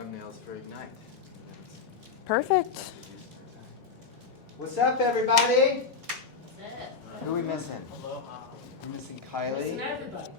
thumbnails for Ignite. Perfect. What's up, everybody? That's it. Who are we missing? Aloha. We're missing Kylie. Missing everybody.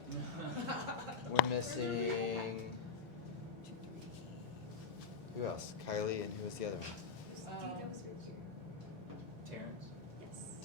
We're missing. Who else? Kylie, and who was the other one? Terrence.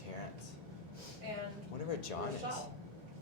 Terrence. And I wonder where John is. Michelle.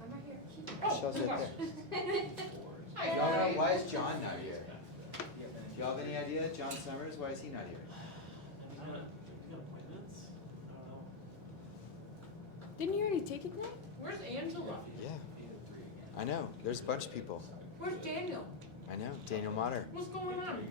I'm right here. Michelle's right there. Hi, Y'all know, Kylie. why is John not here? Y'all have any idea? John Summers, why is he not here? You got appointments? I don't know. Didn't you already take it now? Where's Angela? Yeah. I know. There's a bunch of people. Where's Daniel? I know. Daniel Motter. What's going on?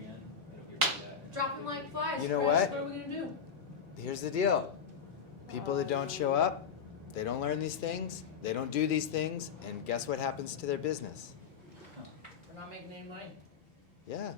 Dropping like flies. You know Chris. what? What are we gonna do? Here's the deal. People that don't show up, they don't learn these things, they don't do these things, and guess what happens to their business? We're not making any money. Yeah.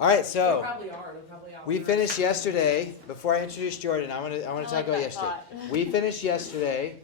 All right, They so probably are. They probably are. we finished yesterday. Before I introduce Jordan, I want to talk like about that yesterday. thought. We finished yesterday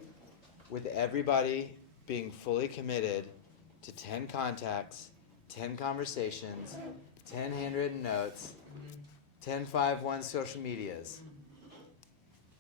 with everybody being fully committed to 10 contacts, 10 conversations, 10 handwritten notes, 10 5-1 social medias.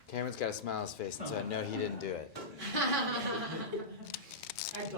Cameron's got a smile on his face, and so I know he didn't do it.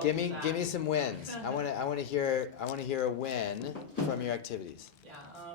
Give me some wins. I want to hear a win from your activities. Yeah,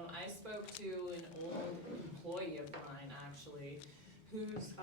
I spoke to an old employee of mine actually, whose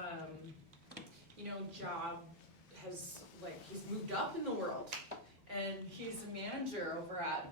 job has he's moved up in the world, and he's a manager over at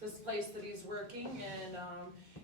this place that he's working and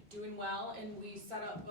doing well. And we set up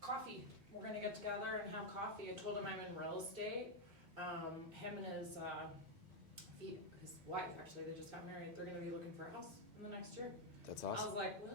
coffee. We're gonna get together and have coffee. I told him I'm in real estate. Him and his wife, actually, they just got married. They're gonna be looking for a house in the next year. That's I awesome. was like, whoa,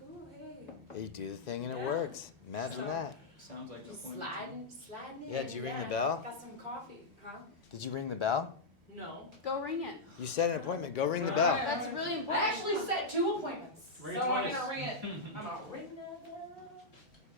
cool, hey. Hey, you do the thing and it Yeah. works. Imagine So- that. Sounds like the Just point. sliding in. Yeah, did you ring the bell? Got some coffee, huh? Did you ring the bell? No. Go ring it. You set an appointment. Go ring the bell. Right. That's really I important. actually set 2 appointments. Ring it so I'm twice. gonna ring it. I'm gonna ring that bell.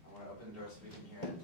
I want to open the door so we can hear it.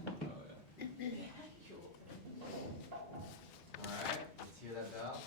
All right, let's hear that bell.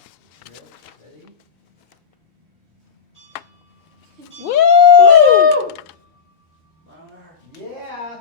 Let's hear it. Ready? Woo! Louder. Yeah.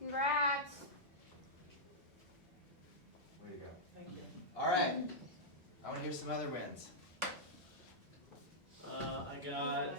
Congrats. Way to go. Thank you. All right. I want to hear some other wins. I got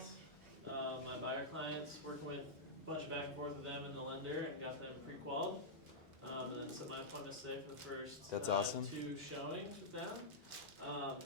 my buyer clients, working with a bunch of back and forth with them and the lender, and got them pre-qualified. And then set my appointments today for the first That's awesome. 2 showings with them.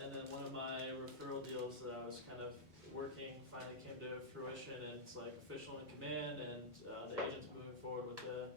And then one of my referral deals that I was kind of working finally came to fruition, and it's like official in command, and the agent's moving forward with the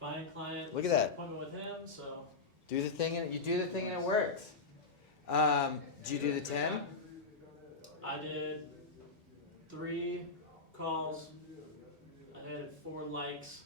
buying client. Look at Set that. Appointment with him, so. Do the thing and you do the thing and it works. Did you do the 10? I did 3 calls. I had 4 likes,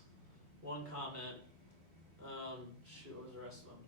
1 comment. What was the rest of them?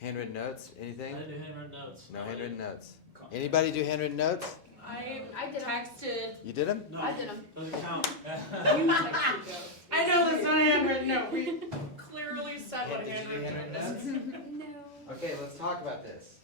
Handwritten notes? Anything? I didn't do handwritten notes. No handwritten notes. Anybody do handwritten notes? I did 'em. texted. You did them? No, I did 'em. doesn't count. You texted Joe. I know that's not a handwritten note. We clearly said what Did you do handwritten handwritten note is. notes? No. Okay, let's talk about this.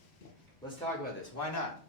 Why not?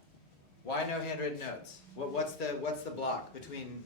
Why no handwritten notes? What's the block between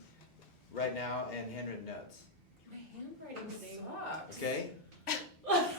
right now and handwritten notes? My handwriting sucks. Okay?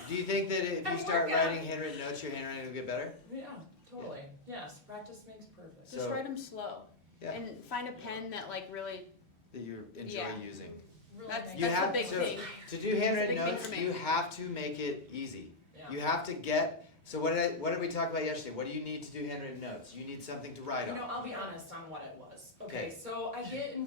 Do you think that if you start writing handwritten notes, your handwriting will get better? Yeah, totally. Yes, practice makes perfect. Just So- write them slow. Yeah. And find a pen that really. That you enjoy Yeah. using. Really That's makes You that's have a big to- thing. To do handwritten big thing notes, for me. you have to make it easy. Yeah. You have to get. So what did we talk about yesterday? What do you need to do handwritten notes? You need something to write on. I'll be honest on what it was. Okay. Okay, so I get in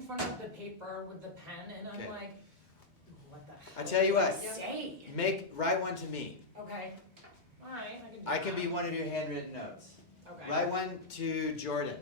front of the paper with the pen and I'm Okay. like, what the hell? I tell you do I what. say? Write one to me. Okay. Alright, I can do I can that. be one of your handwritten notes. Okay. Write one to Jordan.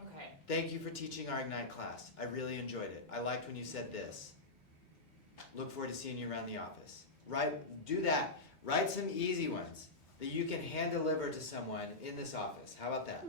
Okay. Thank you for teaching our Ignite class. I really enjoyed it. I liked when you said this. Look forward to seeing you around the office. Do that. Write some easy ones that you can hand deliver to someone in this office. How about that?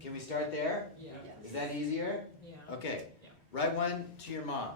Can we start there? Yeah. Is that easier? Yeah. Okay. Yeah. Write one to your mom.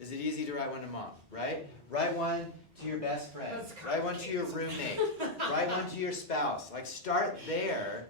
Is it easy to write one to mom, right? Write one to your best friend. That's Write one to your complicated. roommate. Write one to your spouse. Like start there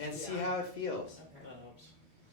and see Yeah. how it feels. Okay. That helps.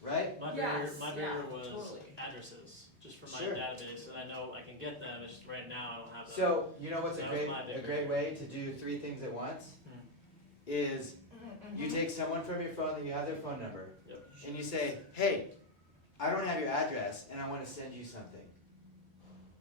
right? My Yes, barrier yeah, was totally. addresses, just for my Sure. database, and I know I can get them, it's just right now I don't have them. So, you know what's That was my big a great way to do 3 things at once? Is you take someone from your phone that you have their phone number, Yep. and you say, hey, I don't have your address and I want to send you something.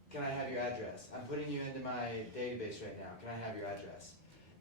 Can I have your address? I'm putting you into my database right now. Can I have your address?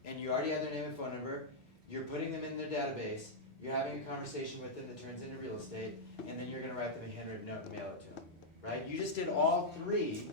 And you already have their name and phone number. You're putting them in their database. You're having a conversation with them that turns into real estate, and then you're going to write them a handwritten note and mail it to them. Right? You just did all 3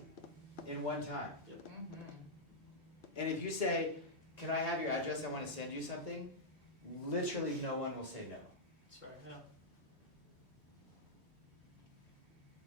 in one time. And if you say, can I have your address? I want to send you something. Literally no one will say no. That's fair, yeah.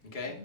Okay?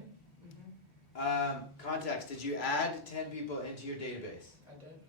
Contacts. Did you add 10 people into your database? I did.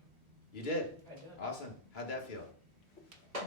You did. I did. Awesome. How'd that feel?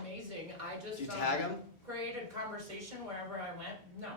Amazing. I just Did you tag them? created conversation wherever I went. No,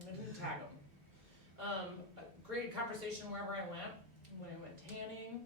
I didn't tag them. Created conversation wherever I went. When I went tanning,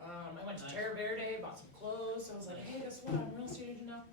I went to Nice. Terra Verde, bought some clothes. I was like, hey, guess what? I'm a real estate agent now.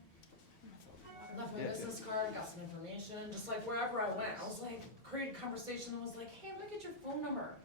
I left my Yeah, business card, got some information. Just like wherever I went, I was like, created conversation and was like, hey, look at your phone number.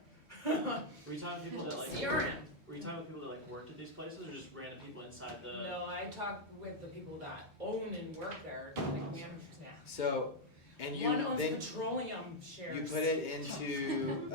Were you talking to people that like, CRM. were you talking with people that like worked at these places, or just random people inside the? No, I talked with the people that own and work there. Like managers now. So, and you One owns then petroleum shares. you put it into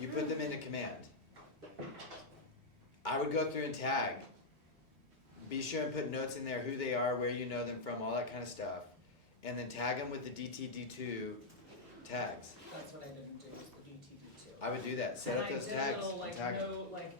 you put them into command. I would go through and tag. Be sure and put notes in there, who they are, where you know them from, all that kind of stuff, and then tag them with the DTD2 tags. That's what I didn't do, was the DTD2. I would do that. Set up those And I tags. did a little, like, and tag 'em. note, like,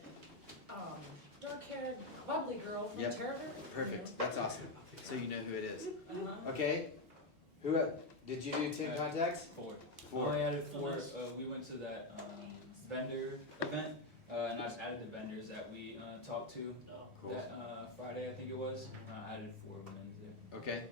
dark-haired, bubbly girl from Yep. Terra Verde. Perfect. That's awesome. So you know who it is. Uh-huh. Okay. Who did you do 10 contacts? 4. 4. I added Oh, 4. nice. We went to that vendor event, and I just added the vendors that we talked to Oh, Cool. that Friday, I think it was. I added 4 of them into there. Okay.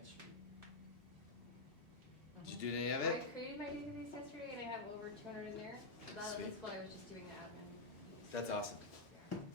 Did you do any of I it? created my database yesterday and I have over 200 in there. So that, Sweet. that's what I was just doing the admin. That's awesome.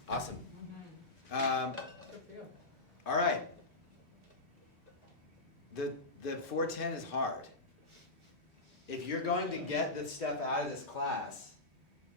Awesome. Good for you. All right. The 410 is hard. If you're going to get the stuff out of this class,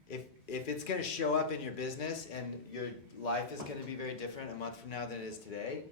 if it's going to show up in your business and your life is going to be very different a month from now than it is today,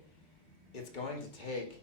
it's going to take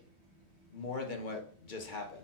more than what just happened.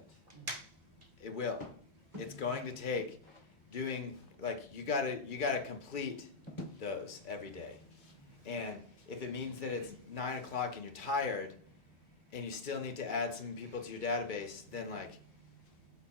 It will. It's going to take doing, like, you gotta complete those every day. And if it means that it's 9 o'clock and you're tired and you still need to add some people to your database, then like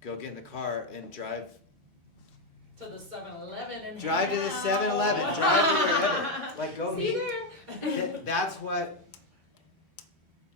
go get in the car and drive To the 7-Eleven and to the hang out. 7-Eleven, drive to wherever. Like go See meet. there? That's what,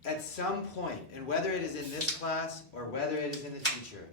at some point, and whether it is in this class or whether it is in the future,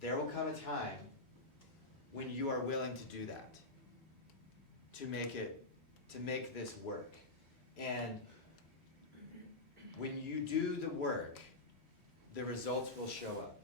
there will come a time when you are willing to do that, to make this work. And when you do the work, the results will show up.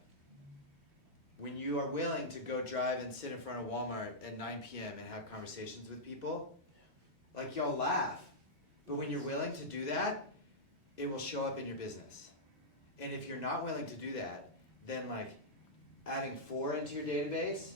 When you are willing to go drive and sit in front of Walmart at 9 p.m. and have conversations with people, like y'all laugh, but when you're willing to do that, it will show up in your business. And if you're not willing to do that, then like adding 4 into your database,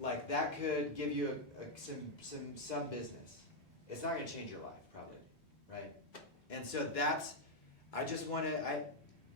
like that could give you some business. It's not going to change your life, probably, right? And so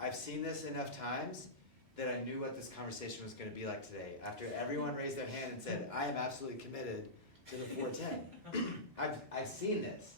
I've seen this enough times that I knew what this conversation was going to be like today. After everyone raised their hand and said, I am absolutely committed to the 410. I've seen this.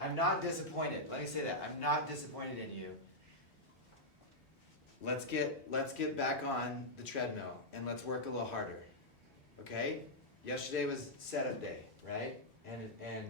I'm not disappointed. Let me say that. I'm not disappointed in you. Let's get back on the treadmill and let's work a little harder. Okay? Yesterday was setup day, right? And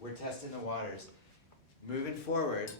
we're testing the waters. Moving forward,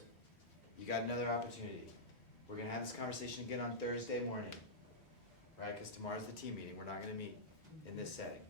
you got another opportunity. We're gonna have this conversation again on Thursday morning, right? Because tomorrow's the team meeting. We're not gonna meet in this setting.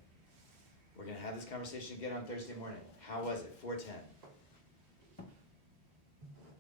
We're gonna have this conversation again on Thursday morning. How was it? 410.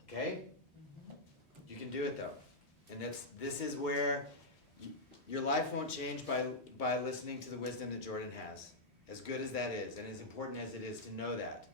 Okay? You can do it though. And this is where your life won't change by listening to the wisdom that Jordan has. As good as that is, and as important as it is to know that,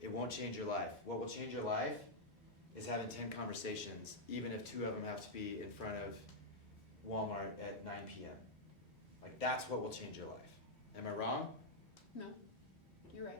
it won't change your life. What will change your life is having 10 conversations, even if 2 of them have to be in front of Walmart at 9 p.m. Like, that's what will change your life. Am I wrong? No, you're right.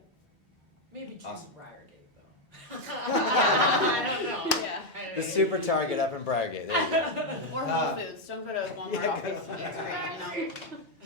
Maybe choose Awesome. Briargate though. I don't know. Yeah. The Super Target up in Briargate. There you go. Or Whole Foods. Don't go to Walmart Yeah, off go- of Main Street, you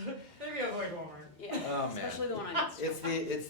know. Maybe avoid Walmart. Yeah. Oh, man. Especially the one on It's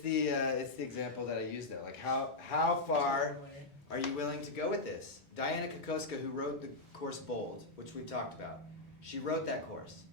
the example that I use though. Like, how far are you willing to go with this? Diana Kokoska, who wrote the course Bold, which we talked about, she wrote that course.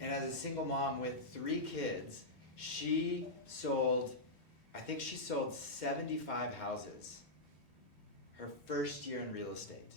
And as a single mom with 3 kids, she sold 75 houses her first year in real estate.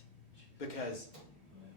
Because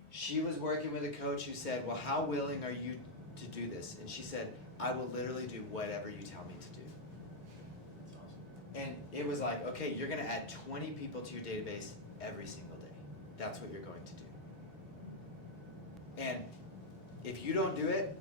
she was working with a coach who said, well, how willing are you to do this? And she said, I will literally do whatever you tell me to do. That's awesome. And it was like, okay, you're going to add 20 people to your database every single day. That's what you're going to do. And if you don't do it,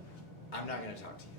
I'm not going to talk to you.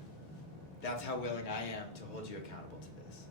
That's how willing I am to hold you accountable to this.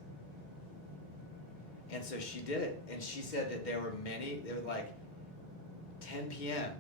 And so she did it. And she said that there were like 10 p.m.,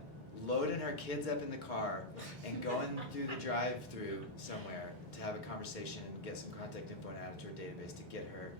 loading her kids up in the car and going through the drive-through somewhere to have a conversation and get some contact info and add it to her database to get her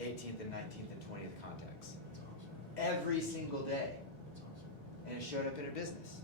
18th and 19th and 20th contacts. That's awesome. Every single day. That's awesome. And it showed up in her business.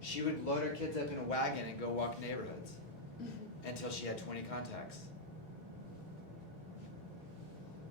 She would load her kids up in a wagon and go walk neighborhoods until she had 20 contacts.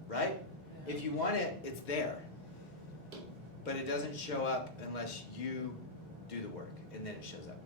Right? If you want it, it's there. But it doesn't show up unless you do the work, and then it shows up.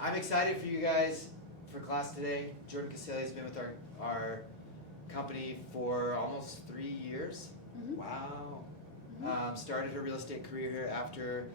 I'm excited for you guys for class today. Jordan Cassalia has been with our company for almost 3 years. Mhm. Wow. Mhm. Started her real estate career here after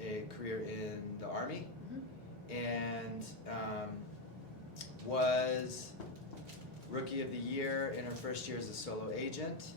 a career in the Army, and was Rookie of the Year in her first year as a solo agent,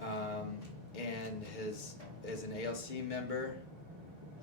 and is an ALC member,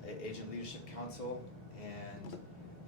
Agent Leadership Council, and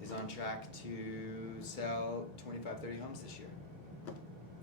is on track to sell 25-30 homes this year.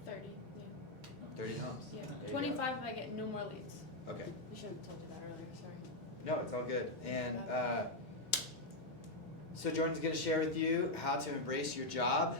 30, yeah. 30 homes. Yeah. There you go. 25 if I get no more leads. Okay. I should have told you that earlier, sorry. No, it's all good. And so Jordan's going to share with you how to embrace your job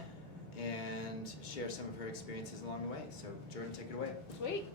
and share some of her experiences along the way. So Jordan, take it away. Sweet.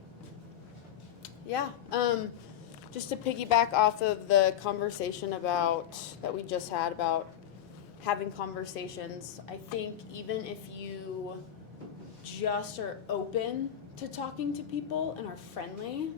Yeah. Just to piggyback off of the conversation that we just had about having conversations, I think even if you just are open to talking to people and are friendly,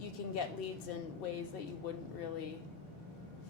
you can get leads in ways that you wouldn't really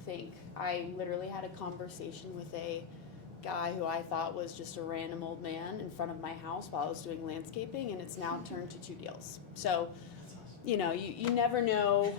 think. I literally had a conversation with a guy who I thought was just a random old man in front of my house while I was doing landscaping, and it's now turned to 2 deals. So, you know, you never know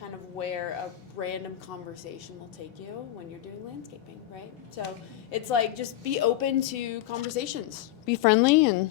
kind of where a random conversation will take you when you're doing landscaping, right? So it's like, just be open to conversations. Be friendly, and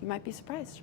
you might be surprised.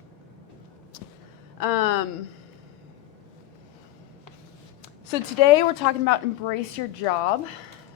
So today we're talking about embrace your job.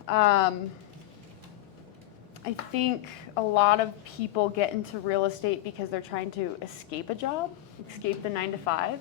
I think a lot of people get into real estate because they're trying to escape a job, escape the 9 to 5.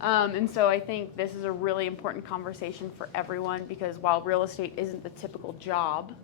And so I think this is a really important conversation for everyone, because while real estate isn't the typical job,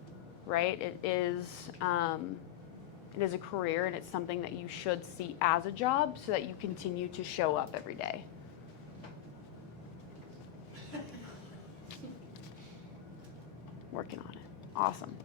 right, it is a career, and it's something that you should see as a job so that you continue to show up every day. Working on it. Awesome.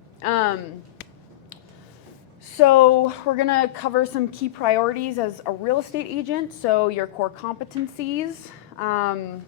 So we're gonna cover some key priorities as a real estate agent. So your core competencies. I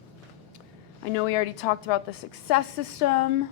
know we already talked about the success system,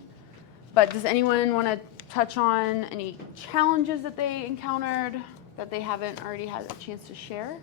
but does anyone want to touch on any challenges that they encountered that they haven't already had a chance to share?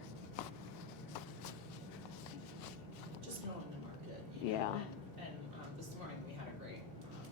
Just knowing the market. Yeah. And this morning we had a great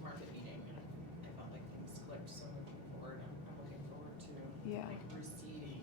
market meeting, and I felt like things clicked, so moving forward, I'm looking forward to like receiving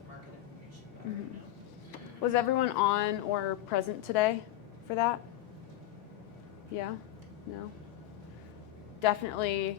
the market information better now. Was everyone on or present today for that? Yeah? No? Definitely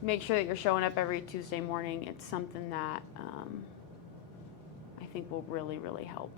make sure that you're showing up every Tuesday morning. It's something that I think will really, really help.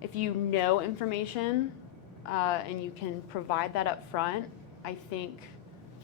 If you know information and you can provide that up front, I think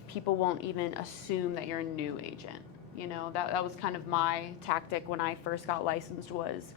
people won't even assume that you're a new agent. You know, that was kind of my tactic when I first got licensed, was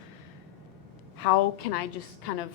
how can I just kind of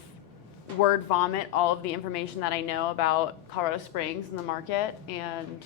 word vomit all of the information that I know about Colorado Springs and the market, and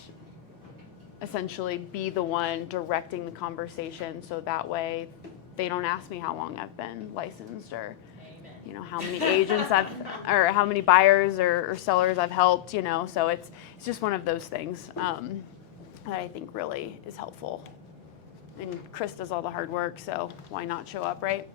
essentially be the one directing the conversation, so that way they don't ask me how long I've been licensed, or you know, how many agents or how many buyers or sellers I've helped, you know. So it's just one of those things that I think really is helpful. And Chris does all the hard work, so why not show up, right?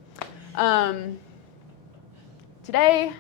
Today,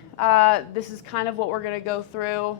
this is kind of what we're going to go through.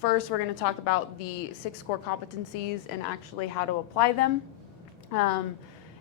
First, we're going to talk about the 6 core competencies and actually how to apply them.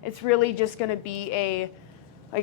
It's really just going to be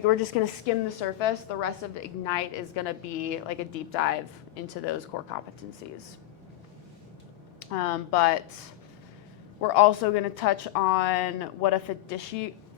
we're just going to skim the surface. The rest of Ignite is going to be like a deep dive into those core competencies. But we're also going to touch on what a fiduciary,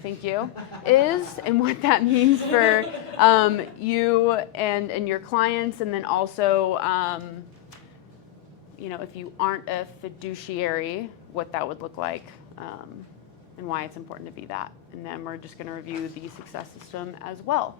thank you, is, and what that means for you and your clients, and then also, you know, if you aren't a fiduciary, what that would look like, and why it's important to be that. And then we're just going to review the success system as well.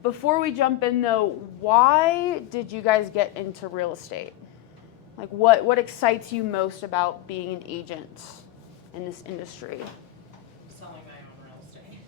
Before we jump in, though, why did you guys get into real estate? Like, what excites you most about being an agent in this industry? Selling my own real estate.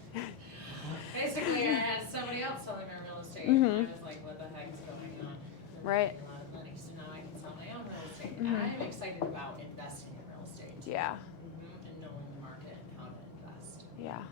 Basically, I had somebody else selling my real estate, Mhm. and I was like, what the heck is going on? I'm Right. making a lot of money, so now I can sell my own real estate. Mhm. And I'm excited about investing in real estate. Yeah, And knowing the market and how to invest. yeah,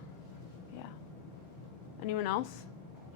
yeah. Anyone else?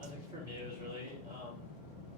I think for me, it was really,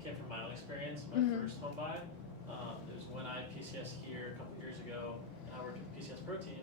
came from my own experience, my Mhm. first home buy. It was when I PCS here a couple years ago. I worked with PCS Protein.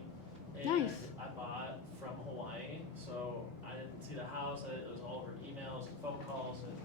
And Nice. I bought from Hawaii, so I didn't see the house. It was all over emails and phone calls, and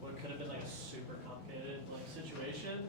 what could have been like a super complicated like situation,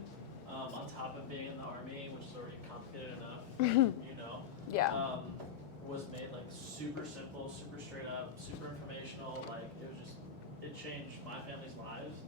on top of being in the Army, which is already complicated enough, you know. Yeah. Was made like super simple, super straight up, super informational. Like it changed my family's lives.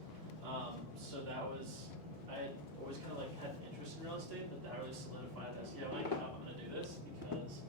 So that was, I always kind of like had an interest in real estate, but that really solidified as, yeah, when I get out, I'm gonna do this, because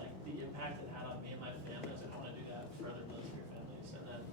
like the impact it had on me and my family, I was like, I wanna do that for other military families, and then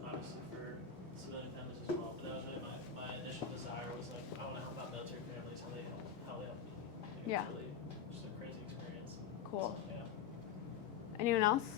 obviously for civilian families as well. But that was really my initial desire, was like, I wanna help out military families, how they help me. It Yeah. was really just a crazy experience. Cool. So, yeah. Anyone else?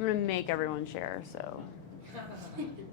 I'm gonna make everyone share, so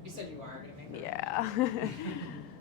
You said you are gonna make that. yeah.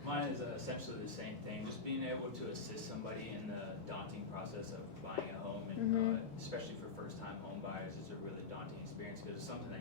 Mine is essentially the same thing, just being able to assist somebody in the daunting process of buying a home, and especially for first-time home buyers, is a really daunting experience, because it's something that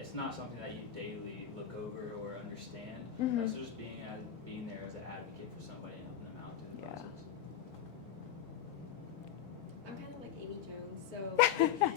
it's not something that you daily look over or understand. So just being there as an advocate for somebody and helping them out in the Yeah. process. I'm kind of like Amy Jones, so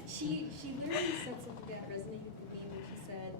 she literally said something that resonated with me when she said,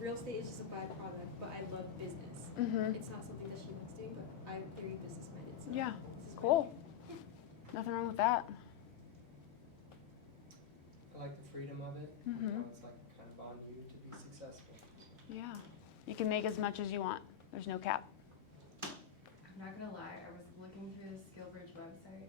real estate is just a byproduct, but I love business. It's not something that she wants to do, but I'm very business minded. So Yeah. this is Cool. great. Nothing wrong with that. I like the freedom of it. Mhm. It's like kind of on you to be successful. Yeah. You can make as much as you want. There's no cap. I'm not gonna lie, I was looking through the SkillBridge website.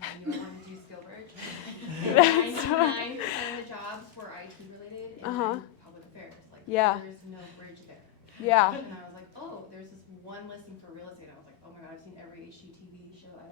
I knew I wanted to do SkillBridge. And 99% of the jobs were IT related and public affairs. Like, Yeah. there's no bridge there. Yeah. And I was like, oh, there's this one listing for real estate. I was like, oh my god, I've seen every HGTV show. I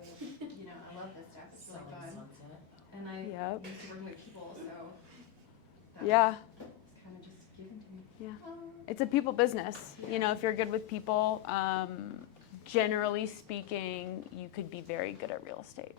love this stuff. It's really Selling fun. sunset. And I Yep. used to working with people, so that Yeah. was kind of just given to me. Yeah. It's a people business. You know, if you're good with people, generally speaking, you could be very good at real estate.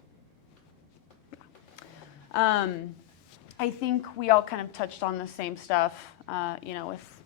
I think we all kind of touched on the same stuff, you know, with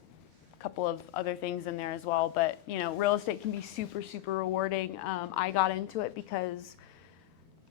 a couple of other things in there as well. But, you know, real estate can be super, super rewarding. I got into it because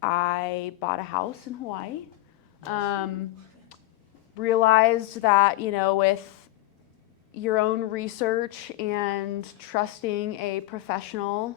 I bought a house in Hawaii. Realized that, you know, with your own research and trusting a professional,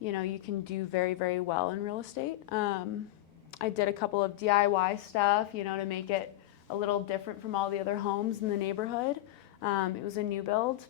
you know, you can do very, very well in real estate. I did a couple of DIY stuff, you know, to make it a little different from all the other homes in the neighborhood. It was a new build,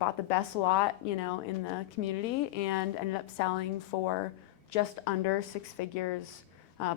bought the best lot, you know, in the community, and ended up selling for just under 6 figures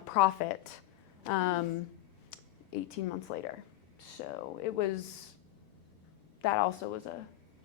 profit 18 months later. So it was, that also was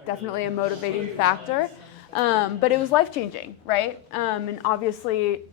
definitely a motivating factor. But it was life-changing, right? And obviously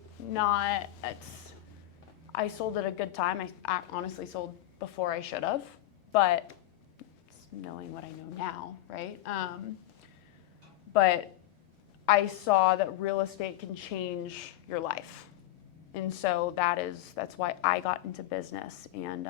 I sold at a good time. I honestly sold before I should have, but knowing what I know now, right? But I saw that real estate can change your life. And so that's why I got into business. And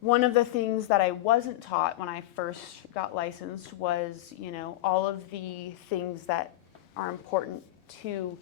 one of the things that I wasn't taught when I first got licensed was, you know, all of the things that are important to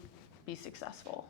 be successful.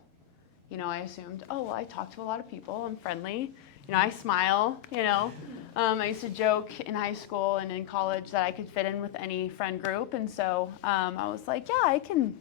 You know, I assumed, oh, well, I talk to a lot of people, I'm friendly, you know, I smile, you know. I used to joke in high school and in college that I could fit in with any friend group, and so I was like, yeah, I can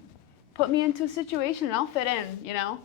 put me into a situation and I'll fit in, you know.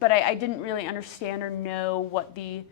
But I didn't really understand or know what the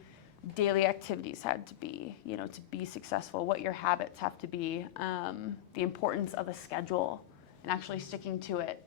daily activities had to be, you know, to be successful, what your habits have to be, the importance of a schedule and actually sticking to it.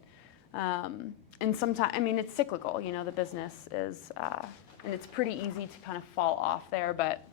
And sometimes, I mean, it's cyclical, you know, the business is, and it's pretty easy to kind of fall off there, but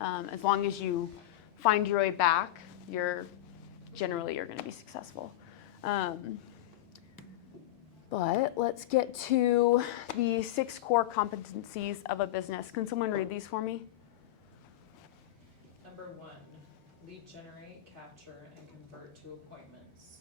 as long as you find your way back, you're going to be successful. But let's get to the 6 core competencies of a business. Can someone read these for me? Number 1, lead generate, capture, and convert to appointments.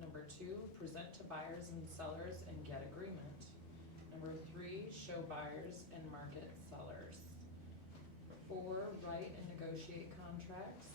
Number 2, present to buyers and sellers and get agreement. Number 3, show buyers and market sellers. 4, write and negotiate contracts.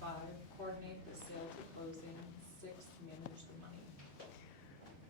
5, coordinate the sale to closing. 6, manage the money.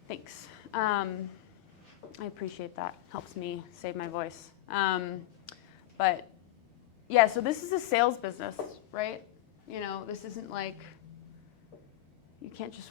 Thanks. I appreciate that. Helps me save my voice. But yeah, so this is a sales business, right? You know, this isn't like, you can't just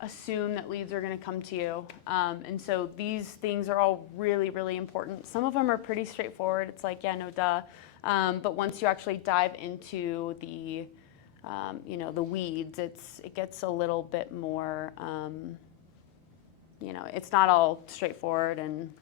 assume that leads are going to come to you. And so these things are all really, really important. Some of them are pretty straightforward. It's like, yeah, no, duh. But once you actually dive into the, you know, the weeds, it gets a little bit more, you know, it's not all straightforward and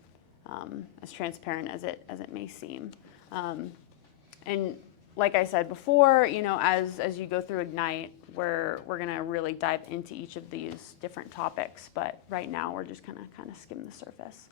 as transparent as it may seem. And like I said before, you know, as you go through Ignite, we're gonna really dive into each of these different topics. But right now, we're just gonna kind of skim the surface.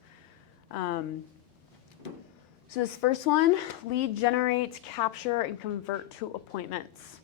So this first one, lead generate, capture, and convert to appointments.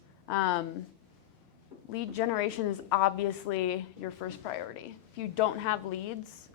Lead generation is obviously your first priority. If you don't have leads,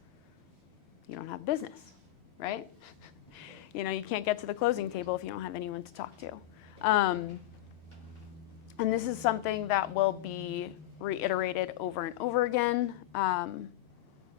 you don't have business, right? You know, you can't get to the closing table if you don't have anyone to talk to. And this is something that will be reiterated over and over again.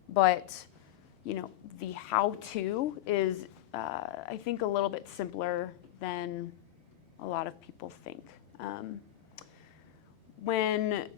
But, you know, the how-to is, I think, a little bit simpler than a lot of people think. When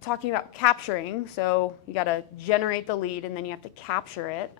talking about capturing, so you got to generate the lead and then you have to capture it.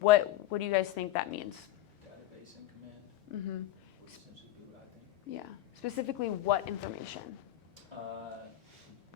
What do you guys think that means? Database and command. Mm-hmm. Essentially do what I think. Yeah. Specifically, what information?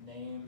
Name,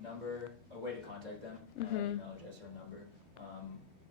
number, a way to contact them, email address or number,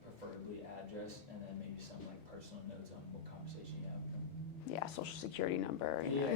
preferably address, and then maybe some like personal notes on what conversation you have with them. Yeah, social security number. Yeah.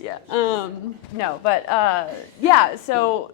Yeah. No, but yeah. So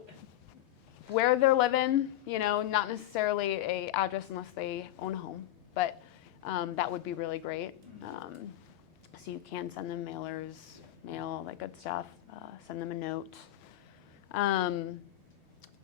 where they're living, you know, not necessarily a address unless they own a home, but that would be really great. So you can send them mailers, mail, all that good stuff. Send them a note.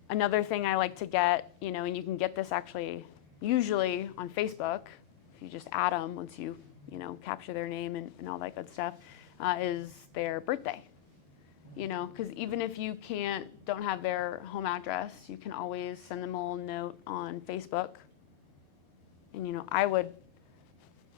Another thing I like to get, you know, and you can get this actually usually on Facebook, if you just add them once you know, capture their name and all that good stuff, is their birthday. You know, because even if you don't have their home address, you can always send them a little note on Facebook. And, you know, I would,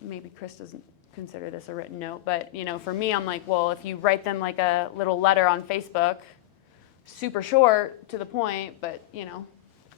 maybe Chris doesn't consider this a written note, but, you know, for me, I'm like, well, if you write them like a little letter on Facebook, super short, to the point, but, you know,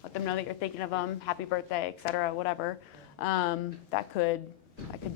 let them know that you're thinking of them, happy birthday, etc., whatever. That could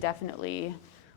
definitely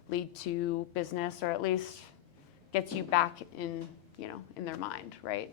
lead to business, or at least gets you back in, in their mind, right?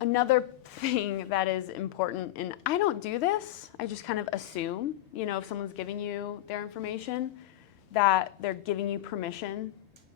Another thing that is important, and I don't do this, I just kind of assume, if someone's giving you their information, that they're giving you permission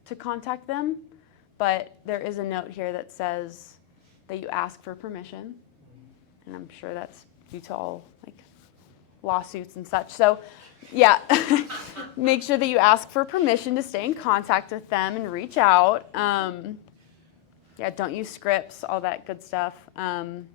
to contact them. But there is a note here that says that you ask for permission, and I'm sure that's due to all lawsuits and such. So yeah, make sure that you ask for permission to stay in contact with them and reach out. Yeah, don't use scripts, all that good stuff. And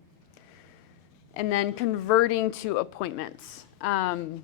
then converting to appointments. You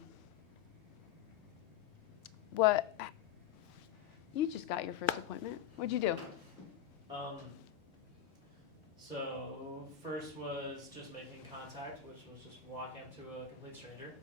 just got your first appointment. What'd you do? So first was just making contact, which was just walking up to a complete stranger,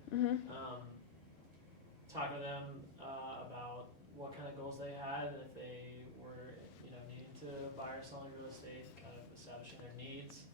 talking to them about what kind of goals they had, if they were, needing to buy or selling real estate, kind of establishing their needs,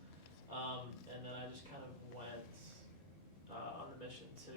and then I just kind of went on the mission to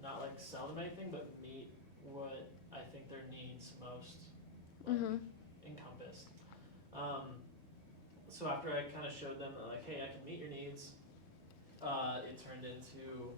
not sell them anything, but meet what I think their needs most encompassed. So after I kind of showed them that hey, I can meet your needs, it turned into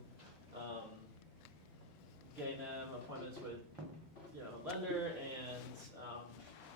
getting them appointments with lender, and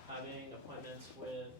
having appointments with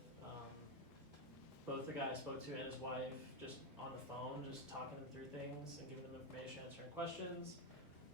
both the guy I spoke to and his wife, just on the phone, just talking them through things and giving them information, answering questions.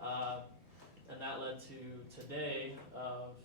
And that led to today of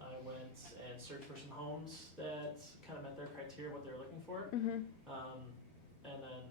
I went and searched for some homes that kind of met their criteria, what they were looking for. And then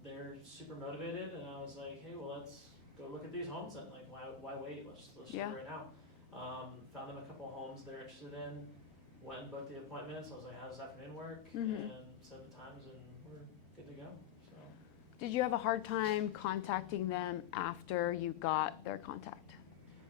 they're super motivated, and I was like, hey, well, let's go look at these homes and why wait? Let's do it right now. Found them a couple of homes they're interested in, went and booked the appointments. I was like, how does this afternoon work? And set the times, and we're good to go. So. Did you have a hard time contacting them after you got their contact?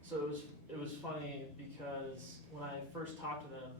So it was funny because when I first talked to them,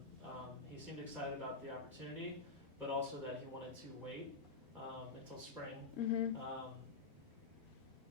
he seemed excited about the opportunity, but also that he wanted to wait until spring.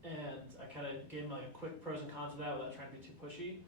And I kind of gave him a quick pros and cons of that without trying to be too pushy.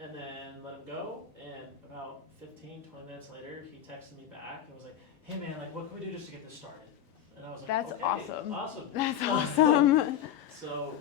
And then let him go, and about 15, 20 minutes later, he texted me back and was like, hey man, what can we do just to get this started? And I was like, That's okay, awesome. Awesome. That's awesome. So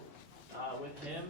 with him,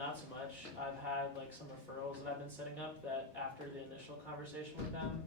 not so much. I've had some referrals that I've been setting up that after the initial conversation with them,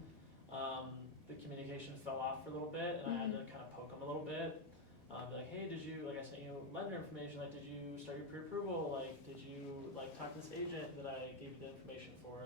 the communication fell off for a little bit, and I had to kind of poke them a little bit. Be like, hey, did you, I sent you lender information, did you start your pre-approval, did you, talk to this agent that I gave you the information for,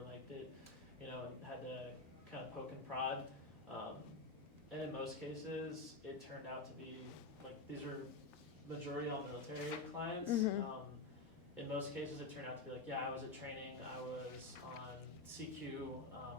had to kind of poke and prod. And in most cases, it turned out to be, these are majority all military clients. In most cases, it turned out to be yeah, I was at training, I was on CQ,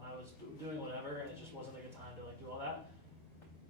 I was doing whatever, and it just wasn't a good time to do all that.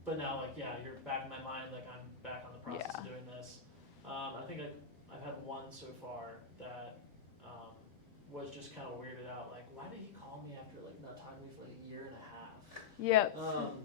But now, yeah, you're back in my mind, I'm back on the process of doing this. I think I've had one so far that was just kind of weirded out, why did he call me after not talking to me for a year and a half? Yep.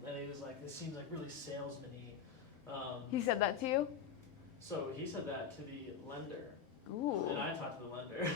And he was this seems really salesman-y. He said that to you? So he said that to the lender. Ooh. And I talked to the lender.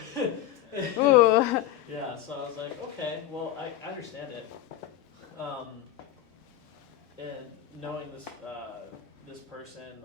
Ooh. Yeah, so I was like, okay, well, I understand it. And knowing this person,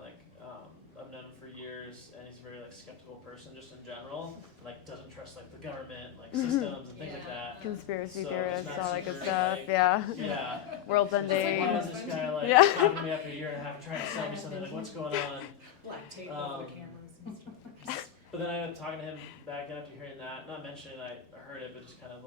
I've known him for years, and he's a very skeptical person just in general, doesn't trust the government, systems and things like that. Conspiracy So theorists, it's not all that good super, stuff, yeah. Yeah. World's It's ending. why is this guy Yeah. talking to me after a year and a half and trying to sell me something? What's going on? Black tape over the cameras and stuff. But then I ended up talking to him back after hearing that, not mentioning I heard it, but just kind of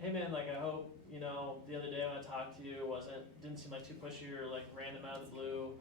hey man, I hope, the other day when I talked to you didn't seem too pushy or random out of the blue.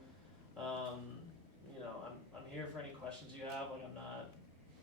I'm here for any questions you have. I'm not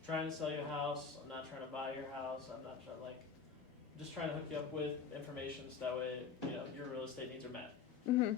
trying to sell you a house. I'm not trying to buy your house. I'm not trying just trying to hook you up with information so that way, your real estate needs are met. And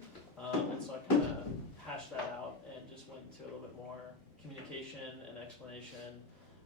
so I kind of hashed that out and just went into a little bit more communication and explanation,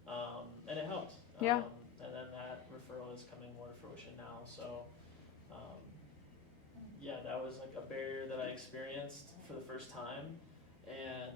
and it helped. Yeah. And then that referral is coming more to fruition now. So, yeah, that was like a barrier that I experienced for the first time, and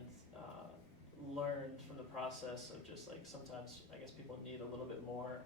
learned from the process of just like sometimes I guess people need a little bit more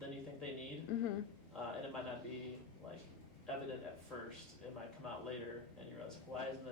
than you think they need, Mm-hmm. and it might not be like evident at first. It might come out later, and you realize like, why isn't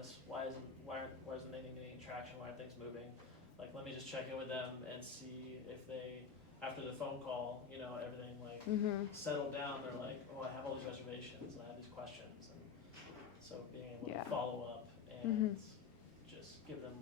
anything getting traction? Why aren't things moving? Like, let me just check in with them and see if they, after the phone call, you know, everything like settled down. They're like, oh, I have all these reservations and I have these questions, and so being able Yeah. to follow up and just give them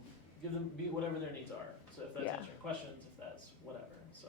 be whatever their needs are. So if that's answering questions, if that's whatever. So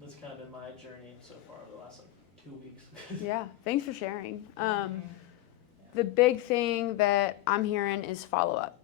that's kind of been my journey so far over the last like 2 weeks. Yeah, thanks for sharing. The big thing that I'm hearing is follow-up.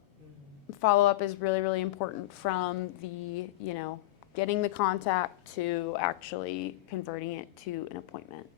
Follow-up is really, really important, from the, you know, getting the contact to actually converting it to an appointment.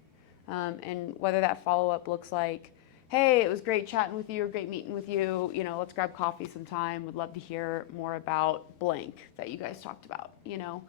And whether that follow-up looks like, hey, it was great chatting with you, or great meeting with you, you know, let's grab coffee sometime, would love to hear more about blank that you guys talked about, you know.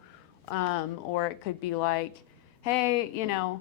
Or it could be like, hey, you know,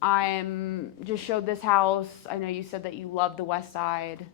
I'm just showed this house. I know you said that you love the West Side.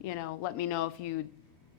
You know, let me know if you'd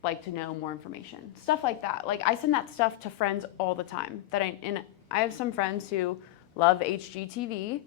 like to know more information. Stuff like that. Like, I send that stuff to friends all the time. And I have some friends who love HGTV.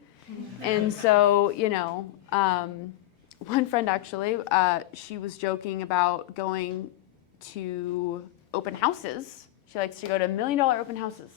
And so, you know, one friend actually, she was joking about going to open houses. She likes to go to $1 million open houses.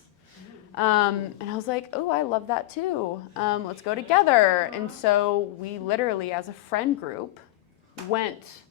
And I was like, oh, I love that too. Let's go together. And so we literally, as a friend group, went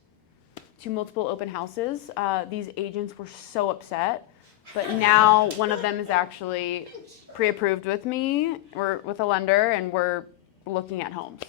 to multiple open houses. These agents were so upset, but now one of them is actually pre-approved with me, or with a lender, and we're looking at homes.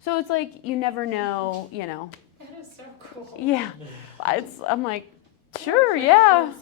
So it's like, you never know, you know. That is so cool. Yeah, I'm like, sure, yeah.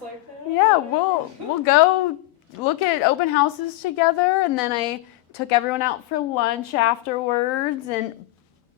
Yeah, we'll go look at open houses together. And then I took everyone out for lunch afterwards and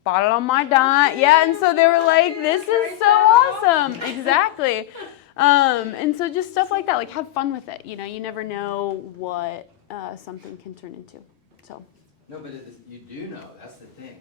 bought it on my dime. Yeah, and so they were like, this is so awesome. Exactly. And so just stuff like that, like, have fun with it. You know, you never know what something can turn into. So. No, but you do know. That's the thing.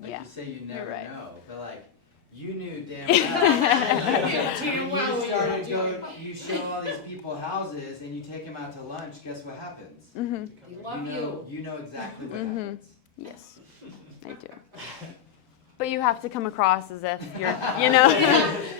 Like, Yeah, you say you you're never right. know, but like, you knew damn well. You show all these people houses and you take them out to lunch. Guess what happens? Mm-hmm. They love you. You know exactly what happens. Yes, I do. But you have to come across as if you're, you know,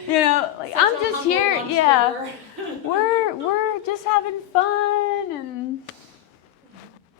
you know, like, Such I'm a just humble here. lunch Yeah, giver. we're just having fun and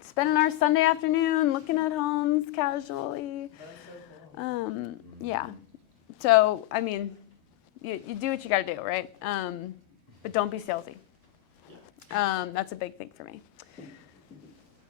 spending our Sunday afternoon looking at homes casually. Yeah. So, I mean, you do what you got to do, right? But don't be salesy. That's a big thing for me.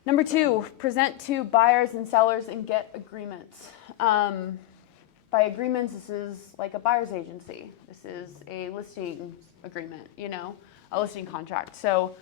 Number 2, present to buyers and sellers and get agreements. By agreements, this is like a buyer's agency. This is a listing agreement, you know, a listing contract. So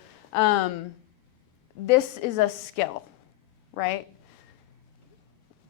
this is a skill, right?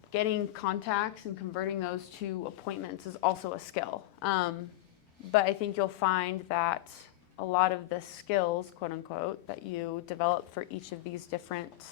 Getting contacts and converting those to appointments is also a skill. But I think you'll find that a lot of the skills, quote unquote, that you develop for each of these different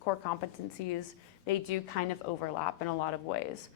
core competencies, they do kind of overlap in a lot of ways.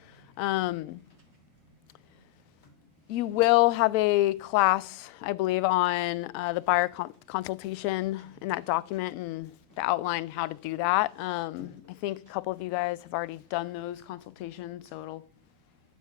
You will have a class, I believe, on the buyer consultation in that document, and to outline how to do that. I think a couple of you guys have already done those consultations, so it'll,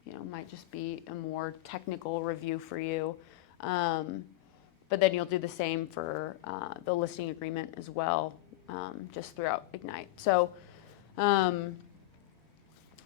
you know, might just be a more technical review for you. But then you'll do the same for the listing agreement as well, just throughout Ignite. So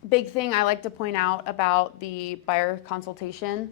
big thing I like to point out about the buyer consultation,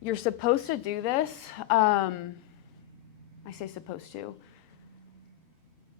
you're supposed to do this. I say supposed to.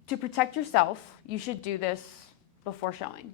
To protect yourself, you should do this before showing.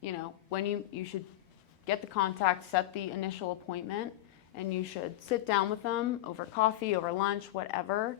You know, when you should get the contact, set the initial appointment, and you should sit down with them over coffee, over lunch, whatever.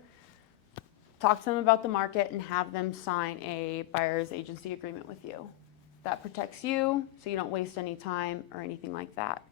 Talk to them about the market and have them sign a buyer's agency agreement with you. That protects you, so you don't waste any time or anything like that.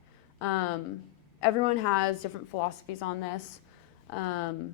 Everyone has different philosophies on this. The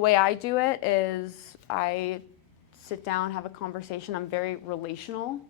way I do it is I sit down, have a conversation. I'm very relational.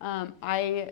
I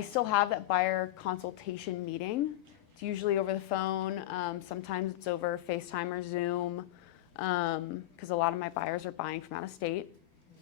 still have that buyer consultation meeting. It's usually over the phone. Sometimes it's over FaceTime or Zoom, because a lot of my buyers are buying from out of state.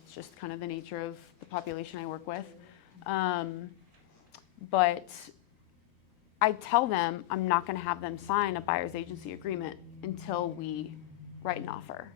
It's just kind of the nature of the population I work with. But I tell them I'm not going to have them sign a buyer's agency agreement until we write an offer.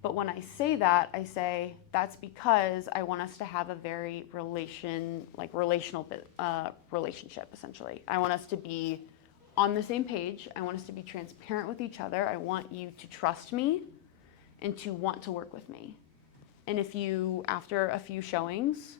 But when I say that, I say that's because I want us to have a very relational relationship, essentially. I want us to be on the same page. I want us to be transparent with each other. I want you to trust me and to want to work with me. And if you, after a few showings,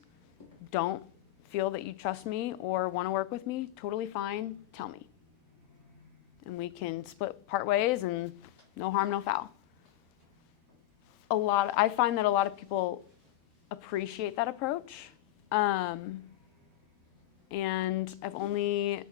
don't feel that you trust me or want to work with me, totally fine, tell me. And we can split part ways and no harm, no foul. I find that a lot of people appreciate that approach. And I've only,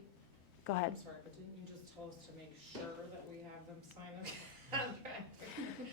go ahead. I'm sorry, but didn't you just tell us to make sure that we have them sign a contract?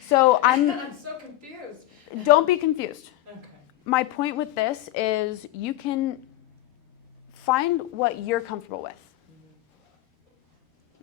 So I'm so confused. don't be confused. Okay. My point with this is you can find what you're comfortable with.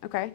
Okay?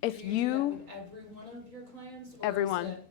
If Do you do that you, with every one of your clients? Or Everyone. Is it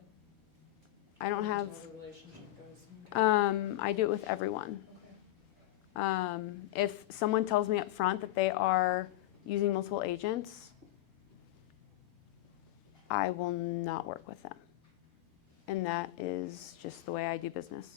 I don't have, how the relationship goes? I do it with everyone. Okay. If someone tells me up front that they are using multiple agents, I will not work with them. And that is just the way I do business.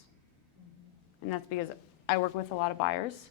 And that's because I work with a lot of buyers.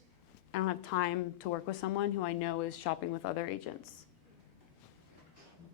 I don't have time to work with someone who I know is shopping with other agents.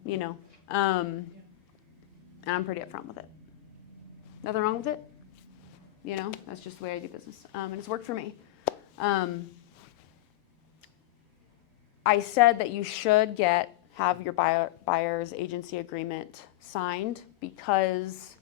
You know, and I'm pretty upfront with it. Nothing wrong with it. You know, that's just the way I do business. And it's worked for me. I said that you should have your buyer's agency agreement signed because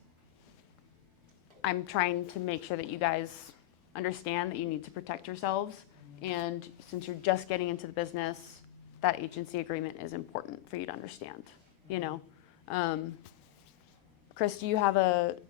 I'm trying to make sure that you guys understand that you need to protect yourselves. And since you're just getting into the business, that agency agreement is important for you to understand, you know. Chris, do you have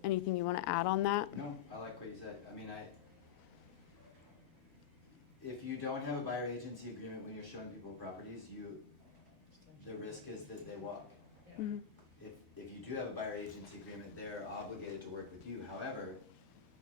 anything you want to add on that? No, I like what you said. I mean, if you don't have a buyer agency agreement when you're showing people properties, the risk is that they walk. Yeah. Mhm. If you do have a buyer agency agreement, they're obligated to work with you. However,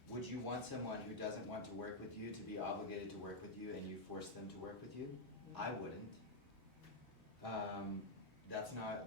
would you want someone who doesn't want to work with you to be obligated to work with you and you force them to work with you? I wouldn't.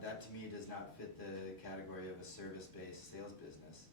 That to me does not fit the category of a service-based sales business.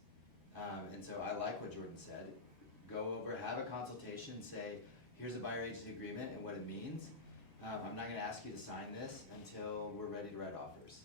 And so I like what Jordan said. Go over, have a consultation, say, here's a buyer agency agreement and what it means. I'm not gonna ask you to sign this until we're ready to write offers.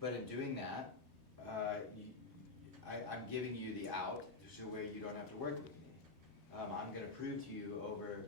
But in doing that, I'm giving you the out to where you don't have to work with me. I'm gonna prove to you over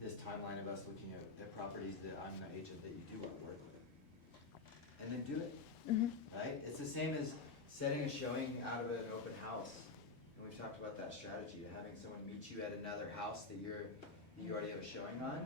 this timeline of us looking at properties that I'm the agent that you do want to work with. And then do it, right? It's the same as setting a showing out of an open house. And we've talked about that strategy, having someone meet you at another house that you already have a showing on.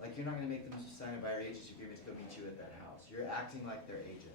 Like, you're not gonna make them sign a buyer agency agreement to go meet you at that house. You're acting like their agent.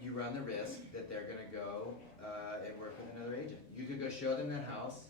You run the risk that they're gonna go and work with another agent. You could go show them that house,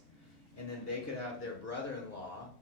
and then they could have their brother-in-law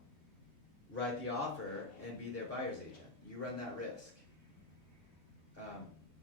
write the offer and be their buyer's agent. You run that risk.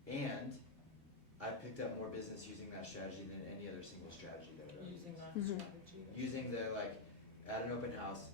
And I've picked up more business using that strategy than any other single strategy that I've ever Using that Mhm. strategy. using the, like, at an open house,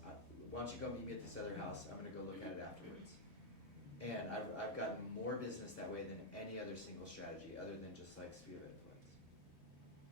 why don't you go meet me at this other house, I'm gonna go look at it afterwards. And I've gotten more business that way than any other single strategy, other than just like sphere of influence.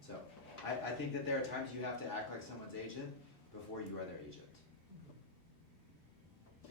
So, I think that there are times you have to act like someone's agent before you are their agent.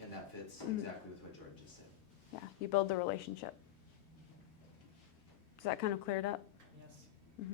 And that fits exactly with what Jordan just said. Yeah, you build the relationship. Does that kind of clear it up? Yes.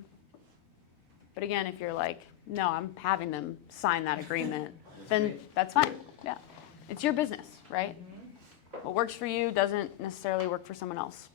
But again, if you're like, no, I'm having them sign that agreement, then great. that's fine. Yeah, it's your business, right? What works for you doesn't necessarily work for someone else.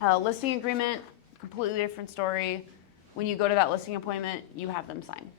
Listing agreement, completely different story. When you go to that listing appointment, you have them sign.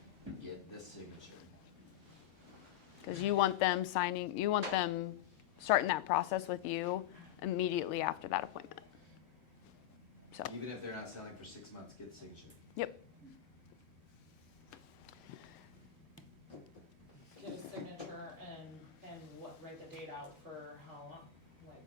Get the signature. Because you want them starting that process with you immediately after that appointment. So, Even if they're not selling for 6 months, get the signature. Get a signature and write the date out for how long, like,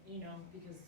because.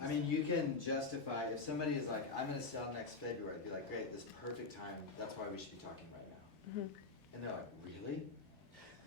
I mean, you can justify, if somebody is like, I'm gonna sell next February, be like, great, this is perfect time, that's why we should be talking right now. Mhm. And they're like, really?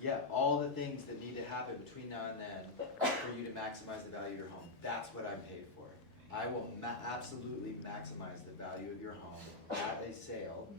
Yeah, all the things that need to happen between now and then for you to maximize the value of your home, that's what I'm paid for. I will absolutely maximize the value of your home at a sale.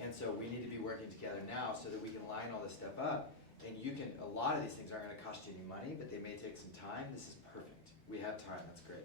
And so we need to be working together now so that we can line all this stuff up. And a lot of these things aren't gonna cost you any money, but they may take some time. This is perfect. We have time, that's great.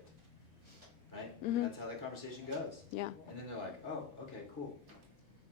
Right? Mhm. That's how that conversation goes. yeah. And then they're like, oh, okay, cool.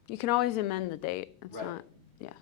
You can always amend the date. It's Right. not.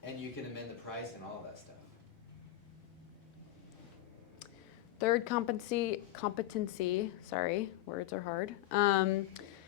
And you can amend the price and all of that stuff. Third competency, sorry, words are hard.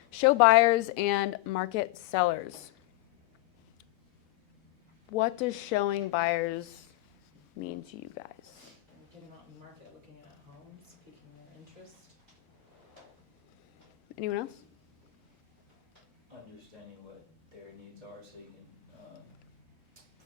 Show buyers and market sellers. What does showing buyers mean to you guys? Getting out in the market, looking at homes, piquing their interest. Anyone else? Understanding what their needs are so you can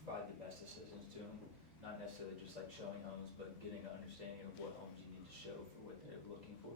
provide the best assistance to them. Not necessarily just like showing homes, but getting an understanding of what homes you need to show for what they're looking for.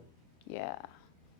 Yeah.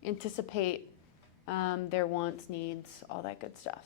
Anticipate their wants, needs, all that good stuff.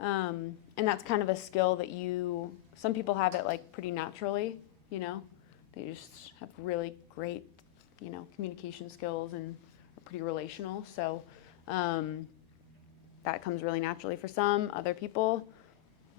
And that's kind of a skill that some people have it like pretty naturally, they just have really great, communication skills and are pretty relational. So that comes really naturally for some. Other people,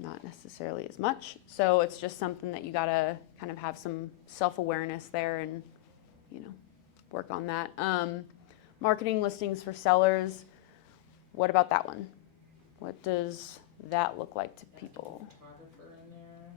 not necessarily as much. So it's just something that you gotta kind of have some self-awareness there and, work on that. Marketing listings for sellers. What about that one? What does that look like to people? Photographer in there,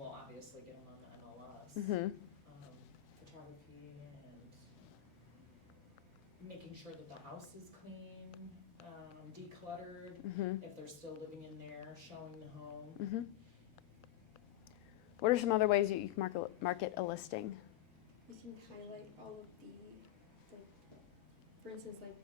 obviously get them on the MLS. Mm-hmm. Photography and making sure that the house is clean, decluttered, Mm-hmm. if they're still living in there, showing the home. Mm-hmm. What are some other ways that you can market a listing? You can highlight all of the, like, for instance, like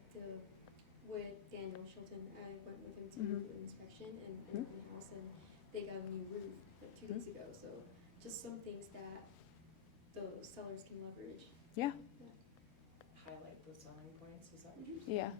with Daniel Shilton, I went with him to Mhm. do an inspection and an open house, and they got a new roof like 2 days ago. So just some things that the sellers can leverage. Highlight the selling points, is that what you're saying? Yeah.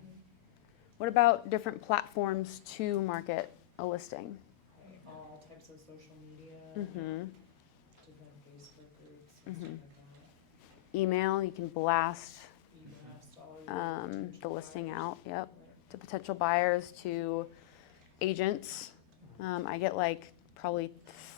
What about different platforms to market a listing? Like all types of social media, Mm-hmm. different Facebook groups, and Mhm. stuff like that. Email, you can blast You blast all your the potential listing buyers. out, yep, Right. to potential buyers, to agents. I get like probably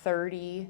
30.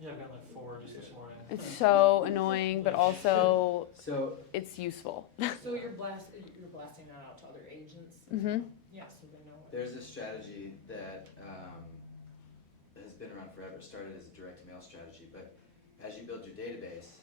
Yeah, I've got like 4 just this morning. It's so annoying, but also So it's useful. So you're blasting that out to other agents? Mhm. Yeah, so they know. there's a strategy that has been around forever. It started as a direct mail strategy, but as you build your database,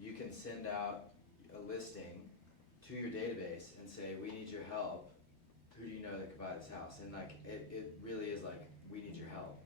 you can send out a listing to your database and say, we need your help. Who do you know that could buy this house? And like, it really is like, we need your help.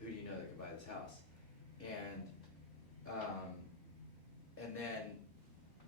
Who do you know that could buy this house? And then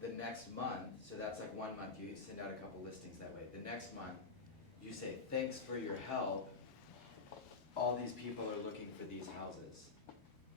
the next month, so that's like 1 month, you send out a couple listings that way. The next month, you say, thanks for your help. All these people are looking for these houses.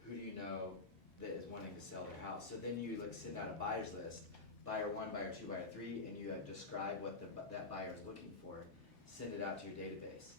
Who do you know that is wanting to sell their house? So then you like send out a buyer's list, buyer 1, buyer 2, buyer 3, and you describe what that buyer is looking for. Send it out to your database.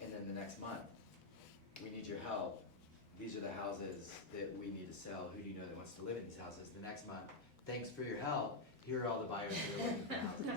And then the next month, we need your help. These are the houses that we need to sell. Who do you know that wants to live in these houses? The next month, thanks for your help. Here are all the buyers that are looking for houses.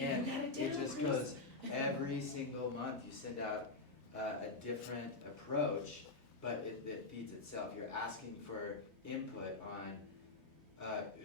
And it just goes every single month. You send out a different approach, but it feeds itself. You're asking for input on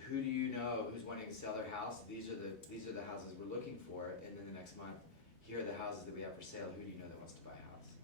who do you know who's wanting to sell their house. These are the houses we're looking for. And then the next month, here are the houses that we have for sale. Who do you know that wants to buy a house?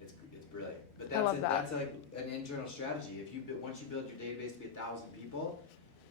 It's brilliant. But I love that. that's like an internal strategy. Once you build your database to be 1,000 people,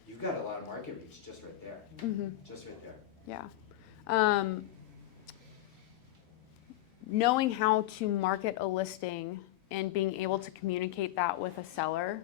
you've got a lot of market reach just right there. Mm-hmm. Just right there. Yeah. Knowing how to market a listing and being able to communicate that with a seller,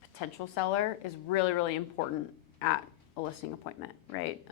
potential seller, is really, really important at a listing appointment, right?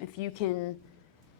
If you can,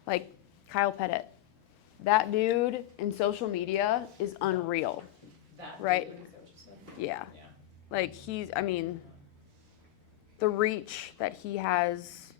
like Kyle Pettit, that dude in social media is unreal. That Right. dude, is that what you said? Yeah. Yeah. Like I mean, the reach that he has,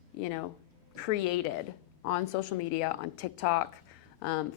created on social media, on TikTok,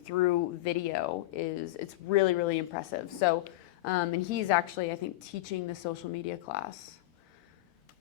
through video it's really, really impressive. So, and he's actually, I think, teaching the social media class.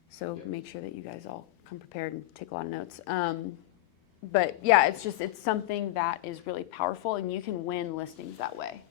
So make sure that you guys all come prepared and take a lot of notes. But yeah, it's something that is really powerful, and you can win listings that way.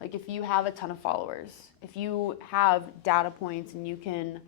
Like if you have a ton of followers, if you have data points and you can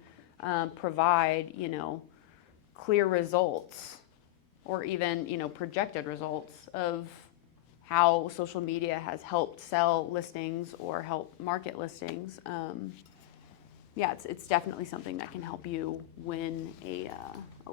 provide, clear results or even, projected results of how social media has helped sell listings or help market listings, yeah, it's definitely something that can help you win a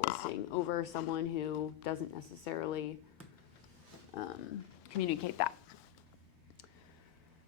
listing over someone who doesn't necessarily communicate that.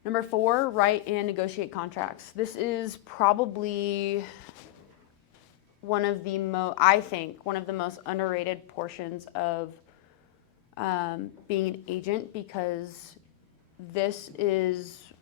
Number 4, write and negotiate contracts. This is probably one of the most underrated portions of being an agent, because this is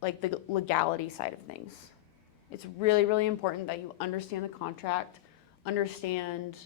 like the legality side of things. It's really, really important that you understand the contract, understand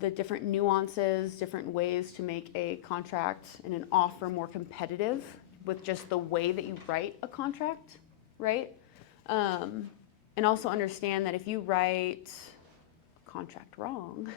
the different nuances, different ways to make a contract and an offer more competitive with just the way that you write a contract, right? And also understand that if you write a contract wrong,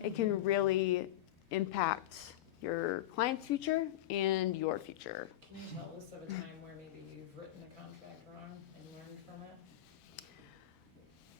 it can really impact your client's future and your future. Can you tell us of a time where maybe you've written a contract wrong and learned from it?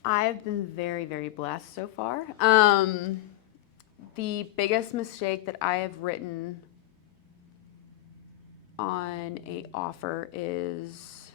I've been very, very blessed so far. The biggest mistake that I have written on a offer is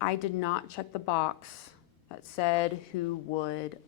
I did not check the box that said who would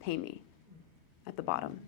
pay me at the bottom.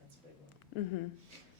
That's a big one.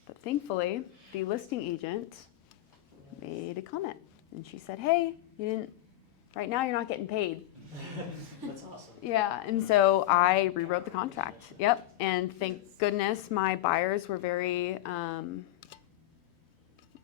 But thankfully, the listing agent made a comment, and she said, "Hey, right now you're not getting paid." That's awesome. Yeah, and so I rewrote the contract. Yep, and thank goodness my buyers were very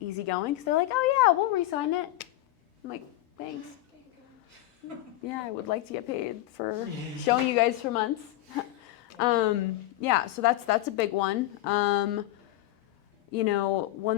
easygoing, because they're like, "Oh yeah, we'll re-sign it." I'm like, "Thanks." Yeah, I would like to get paid for showing you guys for months. Yeah, so that's a big one. One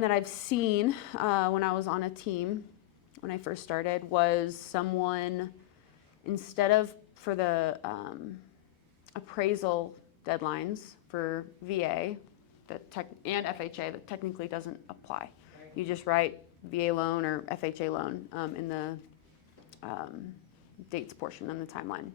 that I've seen when I was on a team when I first started was someone, instead of for the appraisal deadlines for VA and FHA, that technically doesn't apply. Right. You just write VA loan or FHA loan in the dates portion on the timeline.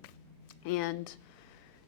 And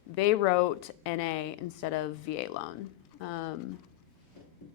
they wrote NA instead of VA loan.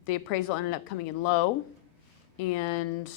The appraisal ended up coming in low, and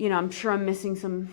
I'm sure I'm missing some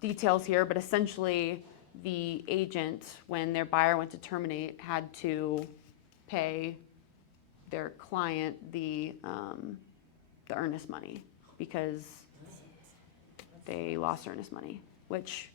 details here, but essentially the agent, when their buyer went to terminate, had to pay their client the earnest money, because they lost earnest money, which,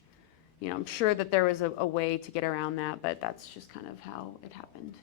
I'm sure that there was a way to get around that, but that's just kind of how it happened,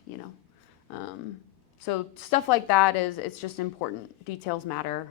So stuff like that it's just important. Details matter,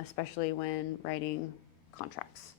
especially when writing contracts.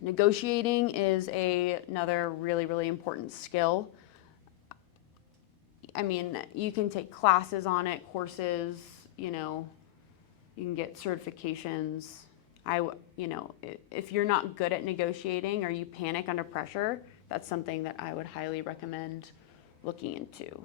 Negotiating is another really, really important skill. I mean, you can take classes on it, courses, you can get certifications. If you're not good at negotiating or you panic under pressure, that's something that I would highly recommend looking into.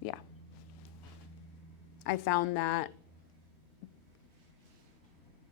Yeah. I found that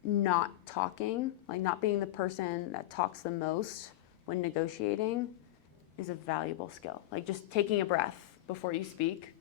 not talking, like not being the person that talks the most when negotiating, is a valuable skill. Like just taking a breath before you speak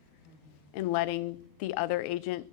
and letting the other agent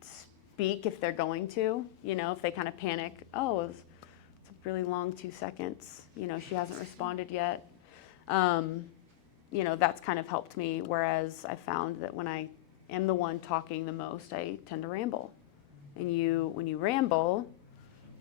speak if they're going to, if they kind of panic, it's a really long 2 seconds, she hasn't responded yet. That's kind of helped me, whereas I found that when I am the one talking the most, I tend to ramble. And when you ramble,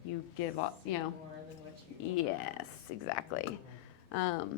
you give up, you know. More than what you. Yes, exactly. So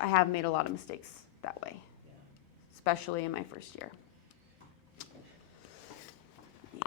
I have made a lot of mistakes that way, Yeah. especially in my first year. Yeah.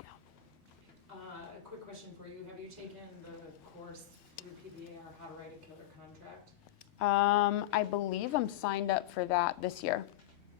A quick question for you. Have you taken the course through PBA or How to Write a Killer Contract? I believe I'm signed up for that this year.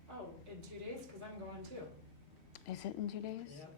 Oh, in 2 days? Because I'm going too. Is it in 2 days? Yep.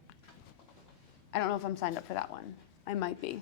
I don't know if I'm signed up for that one. I might be.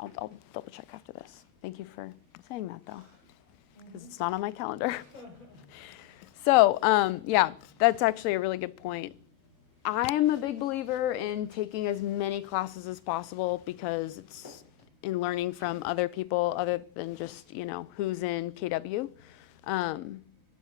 I'll double check after this. Thank you for saying that though, because it's not on my calendar. So, yeah, that's actually a really good point. I'm a big believer in taking as many classes as possible because it's in learning from other people other than just, you know, who's in KW.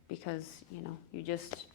Because, you know,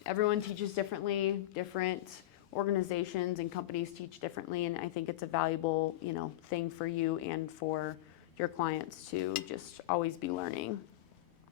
everyone teaches differently, different organizations and companies teach differently, and I think it's a valuable, you know, thing for you and for your clients to just always be learning,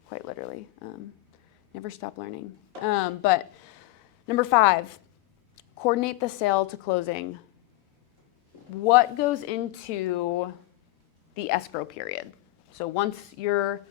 quite literally. Never stop learning. But number 5, coordinate the sale to closing. What goes into the escrow period? So once your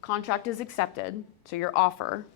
contract is accepted, so your offer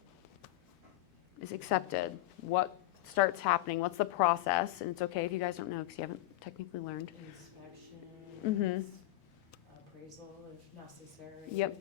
is accepted, what starts happening? What's the process? And it's okay if you guys don't know because you haven't technically learned. Inspections, appraisal if necessary. Yep.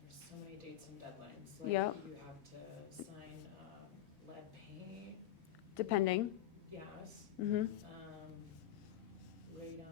There's so many dates and deadlines. Like Yep. you have to sign lead paint, Depending. yes, Mm-hmm. radon,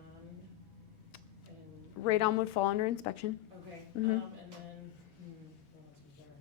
and. Radon would fall under inspection. Okay, Mhm. and then, what else was there?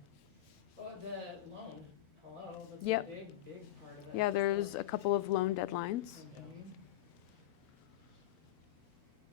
Oh, the loan, hello, that's a Yep. big part of it. Yeah, there's a couple of loan deadlines. Mhm.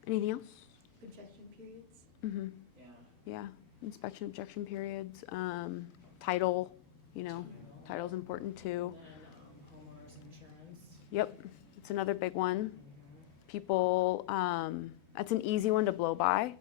Anything else? Objection periods. Mm-hmm. Yeah. Yeah, inspection objection periods, title, you know, title's important too. And then, homeowners insurance. Yep, it's another big one. Mhm. People, that's an easy one to blow by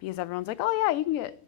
because everyone's like, oh yeah, you can get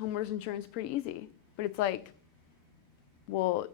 homeowners insurance pretty easy. But it's like, well,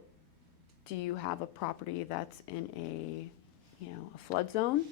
do you have a property that's in a, you know, a flood zone?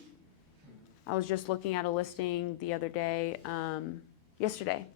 I was just looking at a listing the other day, yesterday.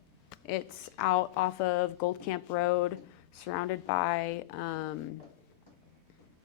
It's out off of Gold Camp Road, surrounded by,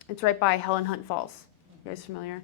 it's right by Helen Hunt Falls. You guys familiar?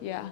Yeah.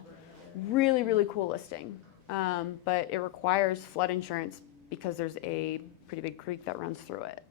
Really, really cool listing. But it requires flood insurance because there's a pretty big creek that runs through it,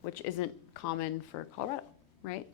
which isn't common for Colorado, right?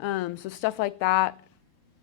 So stuff like that,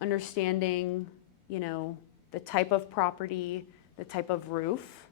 understanding, you know, the type of property, the type of roof.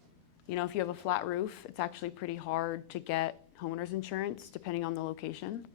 You know, if you have a flat roof, it's actually pretty hard to get homeowners insurance depending on the location.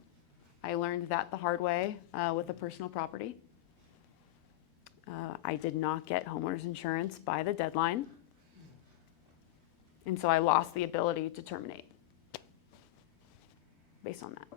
I learned that the hard way with a personal property. I did not get homeowners insurance by the deadline. And so I lost the ability to terminate based on that.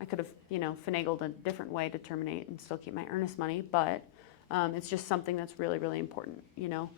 I could have, you know, finagled a different way to terminate and still keep my earnest money, but it's just something that's really, really important, you know,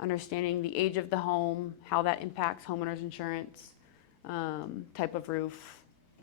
understanding the age of the home, how that impacts homeowners insurance, type of roof,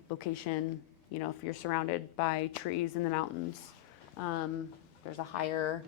location, you know, if you're surrounded by trees in the mountains, there's a higher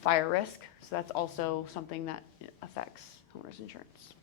fire risk, so that's also something that affects homeowners insurance.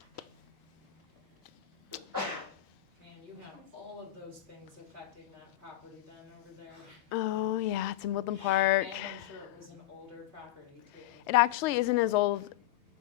And you have all of those things affecting that property then over there. Oh yeah, it's in Woodland Park. And I'm sure it was an older property too. It actually isn't as old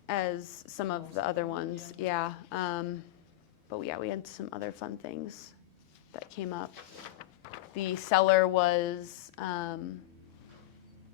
as some of the other ones, yeah. But yeah, we had some other fun things that came up. The seller was,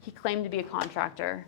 he claimed to be a contractor.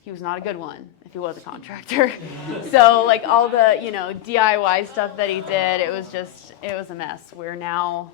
He was not a good one if he was a contractor. So like all the, you know, DIY stuff that he did, it was a mess. We're now,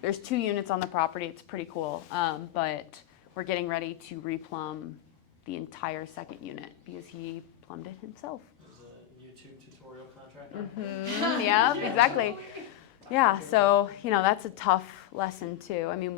there's 2 units on the property, it's pretty cool. But we're getting ready to replumb the entire second unit because he plumbed it himself. There's a YouTube tutorial contractor. Mm-hmm. Yeah, exactly. Yeah, so, you know, that's a tough lesson too. I mean,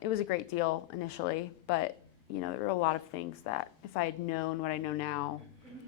it was a great deal initially, but, you know, there were a lot of things that if I had known what I know now, Maybe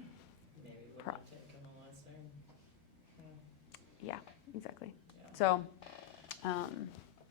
would have taken a lesson. yeah, exactly. Yeah. So,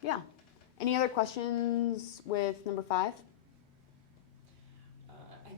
yeah. Any other questions with number 5?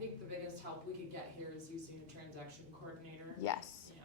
think the biggest help we could get here is using a transaction coordinator. Yes. Yeah.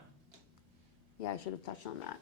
Yeah, I should have touched on that.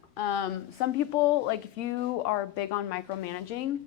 Some people, like if you are big on micromanaging,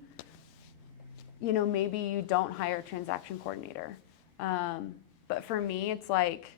you know, maybe you don't hire a transaction coordinator. But for me, it's like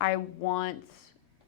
I want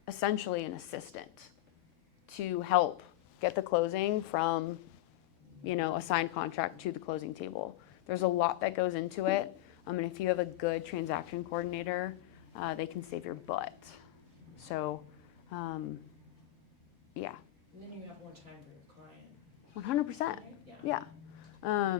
essentially an assistant to help get the closing from, you know, a signed contract to the closing table. There's a lot that goes into it. And if you have a good transaction coordinator, they can save your butt. So, yeah. And then you have more time for your client. 100%. Right? Yeah. Yeah.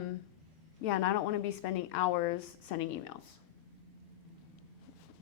Yeah, and I don't want to be spending hours sending emails.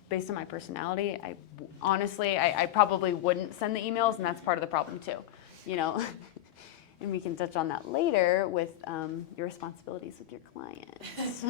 Based on my personality, honestly, I probably wouldn't send the emails, and that's part of the problem too, you know. And we can touch on that later with your responsibilities with your clients.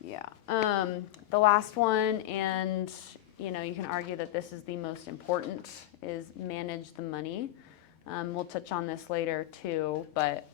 Yeah. The last one, and you know, you can argue that this is the most important, is manage the money. We'll touch on this later too, but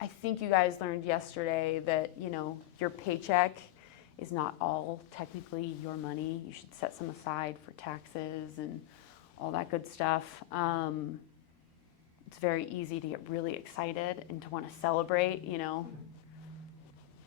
I think you guys learned yesterday that, you know, your paycheck is not all technically your money. You should set some aside for taxes and all that good stuff. It's very easy to get really excited and to want to celebrate, you know,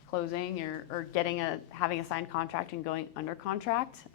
closing or having a signed contract and going under contract.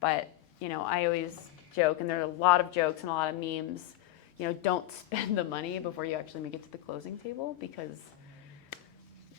But, you know, I always joke, and there are a lot of jokes and a lot of memes, you know, don't spend the money before you actually make it to the closing table, because,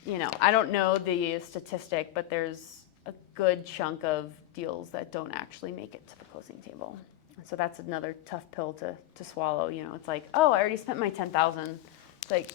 you know, I don't know the statistic, but there's a good chunk of deals that don't actually make it to the closing table. So that's another tough pill to swallow. You know, it's like, oh, I already spent my $10,000. It's like,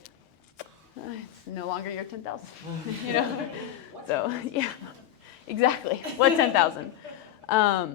it's no longer your $10,000. You know, so yeah, exactly. What 10,000? Yeah.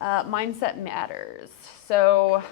Mindset matters. So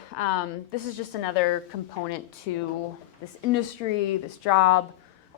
this is just another component to this industry, this job.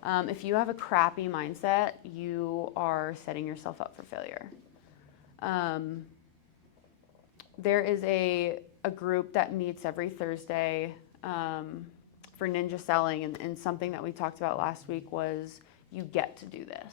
If you have a crappy mindset, you are setting yourself up for failure. There is a group that meets every Thursday for ninja selling, and something that we talked about last week was you get to do this.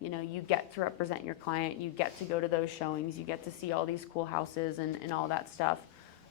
You know, you get to represent your client, you get to go to those showings, you get to see all these cool houses and all that stuff.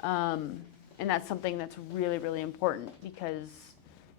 And that's something that's really, really important, because,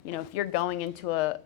you know, if you're going into a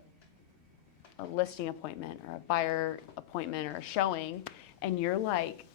listing appointment or a buyer appointment or a showing and you're like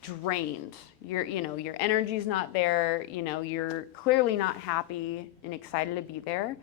drained, you know, your energy's not there, you know, you're clearly not happy and excited to be there,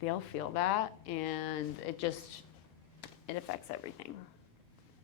they'll feel that, and it affects everything.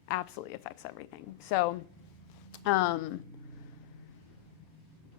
Absolutely affects everything. So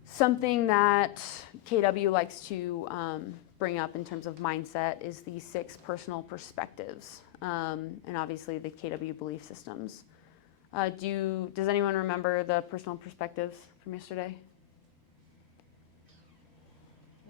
something that KW likes to bring up in terms of mindset is the 6 personal perspectives, and obviously the KW belief systems. Does anyone remember the personal perspectives from yesterday?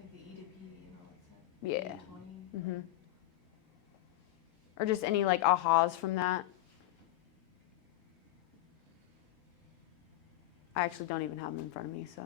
Like the E to P and all that stuff. Yeah. 20. Mm-hmm. Or just any like ahas from that? I actually don't even have them in front of me, so.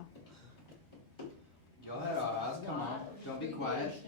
Go ahead, Oz, come on, don't be quiet.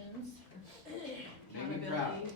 Make me proud.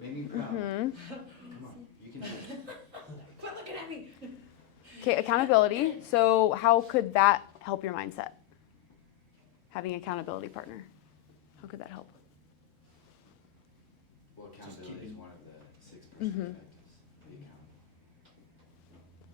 Make me proud. Mm-hmm. Come on, you can do it. Quit looking at me. Okay, accountability. So how could that help your mindset? Having an accountability partner. How could that help? Well, accountability is one of the 6 Mhm. perspectives. Be accountable.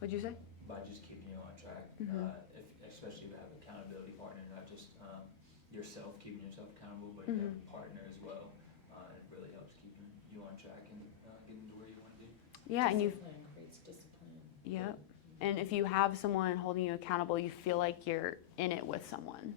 What'd you say? By just keeping you on track, Mhm. especially if you have an accountability partner, not just yourself keeping yourself accountable, but if you have a partner as well, it really helps keeping you on track and getting to where you want to be. Yeah, and you. Discipline creates discipline. Yep. And if you have someone holding you accountable, you feel like you're in it with someone.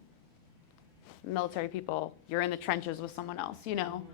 Military people, you're in the trenches with someone else, you know.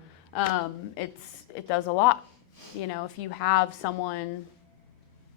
It does a lot. You know, if you have someone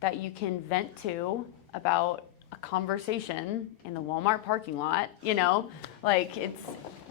that you can vent to about a conversation in the Walmart parking lot, you know, like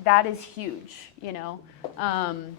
that is huge, you know. And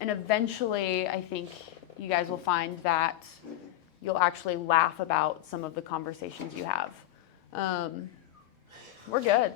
eventually, I think you guys will find that you'll actually laugh about some of the conversations you have. We're good.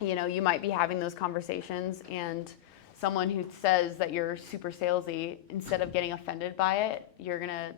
you know, you might be having those conversations, and someone who says that you're super salesy, instead of getting offended by it, you're gonna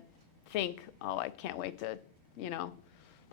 think, oh, I can't wait to, you know,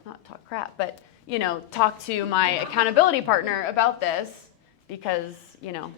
not talk crap, but, you know, talk to my accountability partner about this, because, you know,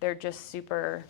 they're just super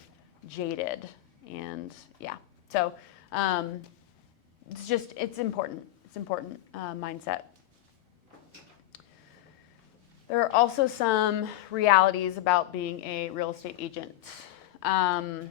jaded. And yeah, so it's important. It's important mindset. There are also some realities about being a real estate agent. You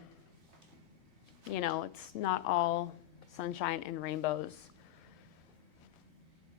know, it's not all sunshine and rainbows.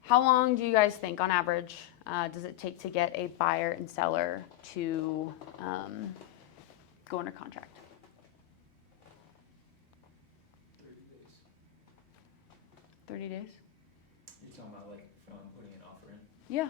How long do you guys think, on average, does it take to get a buyer and seller to go under contract? 30 days? You're talking about like from putting an offer in? Yeah.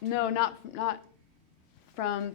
No, not from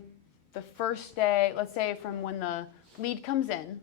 the first day. Let's say from when the lead comes in.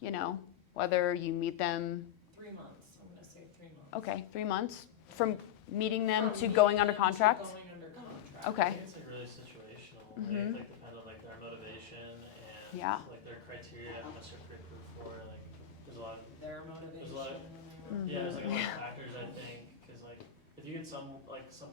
You know, whether you meet them. 3 months, I'm gonna say 3 months. Okay, 3 months from meeting them From to going under meeting them to contract. going under contract. I Okay. think it's like really situational, Mhm. like depend on like their motivation and Yeah. like their criteria, how much they're pre-approved for, like there's a lot of, Their There's a lot of- motivation. yeah, there's like a lot of factors I think, cause like if you get some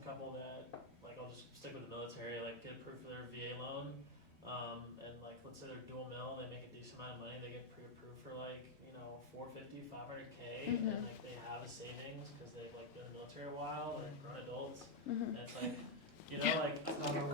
couple that, like I'll just stick with the military, like get approved for their VA loan, and like let's say they're dual mill, they make a decent amount of money, they get pre-approved for like, you know, 450, 500K, Mhm. and like they have a savings, cause they've like been in the military a while, they're grown adults, Mhm. and it's like, you know, like,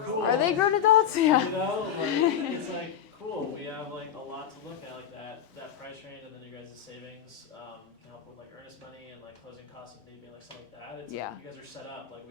cool. Are they grown adults? Yeah. You know, like, it's like, cool, we have like a lot to look at, like that price range, and then your guys' savings, can help with like earnest money and like closing costs if need be, like stuff like that. It's Yeah. like, you guys are set up, like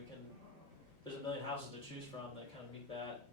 there's a million houses to choose from that kind of meet that,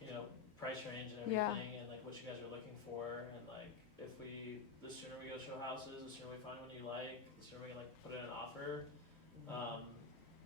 you know, price range and Yeah. everything, and like what you guys are looking for, and like, the sooner we go show houses, the sooner we find one you like, the sooner we can like put in an offer.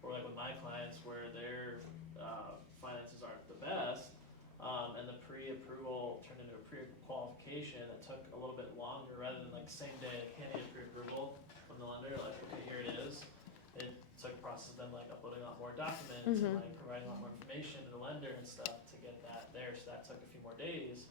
Or like with my clients where their finances aren't the best, and the pre-approval turned into a pre-qualification that took a little bit longer rather than like same day, like handing a pre-approval from the lender, like, okay, here it is. It took a process of them like uploading a lot more documents Mhm. and like providing a lot more information to the lender and stuff to get that there, so that took a few more days.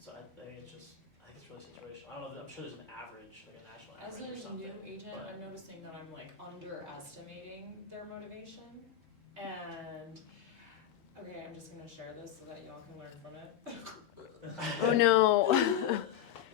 So I think it's really situational. I don't know, I'm sure there's an average, like a national As average or a something. new agent, but- I'm noticing that I'm like underestimating their motivation. And, okay, I'm just gonna share this so that y'all can learn from it. Oh no.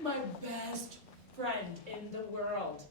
My best friend in the world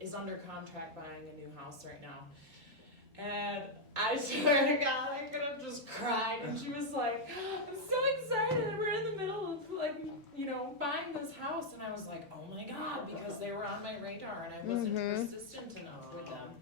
is under contract buying a new house right now. And I swear to God, I could have just cried. And she was like, I'm so excited. We're in the middle of like, you know, buying this house. And I was like, oh my God, because they were on my radar and I wasn't Mhm. persistent enough with them.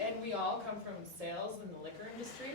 And we all come from sales in the liquor industry.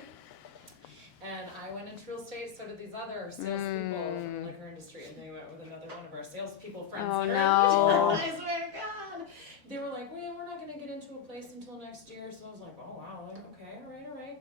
And I went into real estate, so did these other salespeople from the liquor industry, and they went with another one of our salespeople friends. Oh, that are no. in- I swear to God. They were like, well, we're not gonna get into a place until next year, so I was like, oh wow, like, okay, all right.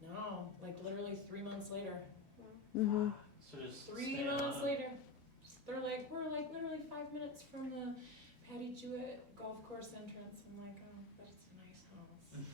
No, like literally 3 months later. Mhm. So just 3 staying on months it. later, they're like, we're like literally 5 minutes from the Patty Jewett golf course entrance. I'm like, oh, but it's a nice house.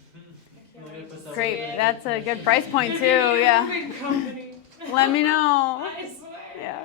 I can't wait to see Great. it. That's a good price point too. Yeah. Big company. Let me know. I swear. Yeah.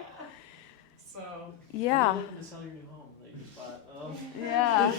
So. Yeah. When are you looking to sell your new home that you just bought? Yeah.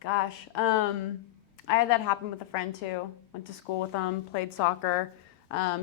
Gosh. I had that happen with a friend too. Went to school with them, played soccer.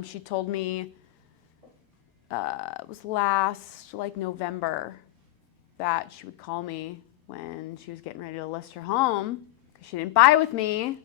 She told me it was last November that she would call me when she was getting ready to list her home because she didn't buy with me.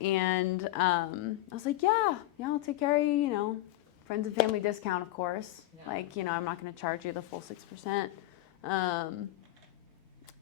And I was like, yeah, I'll take care of you, you know, friends and family discount, of course. Yeah. Like, you know, I'm not going to charge you the full 6%.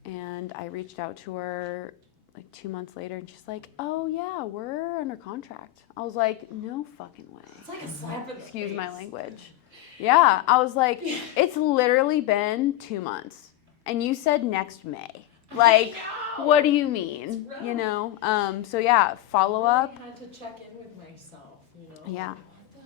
And I reached out to her like 2 months later, and she's like, oh, yeah, we're under contract. I was like, no fucking way. It's like a slap in the Excuse my face. language. Yeah, I was like, it's literally been 2 months, and you said next May. Like, know. what do you mean? It's rough. You know? So yeah, follow up. I had to check in with myself, you know. Yeah. Like, what the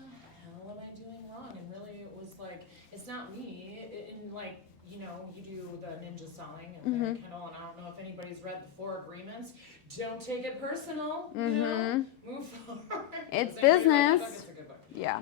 hell am I doing wrong? And really, it was like, it's not me. And like, you know, you do the ninja selling and Mary Kendall, and I don't know if anybody's read the 4 agreements. Don't take it personal, you know, move forward. It's Has anybody read that business. book? It's a good book. Yeah,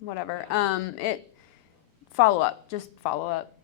whatever. Follow up. Just follow up.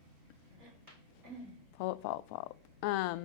Follow up.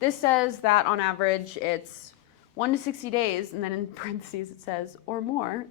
This says that on average it's 1 to 60 days, and then in parentheses it says, or more,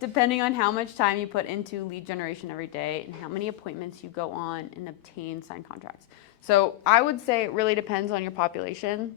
depending on how much time you put into lead generation every day and how many appointments you go on and obtain signed contracts. So I would say it really depends on your population.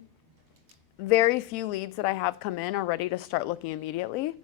Very few leads that I have come in are ready to start looking immediately.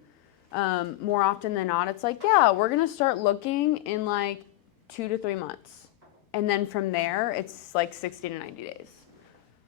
More often than not, it's like, yeah, we're gonna start looking in like 2 to 3 months. And then from there, it's like 60 to 90 days.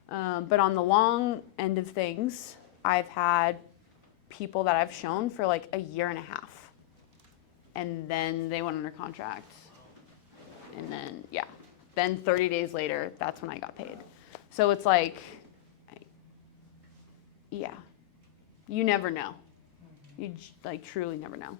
But on the long end of things, I've had people that I've shown for like a year and a half. And then they went under contract. And then 30 days later, that's when I got paid. So it's like, yeah, you never know. You like truly never know.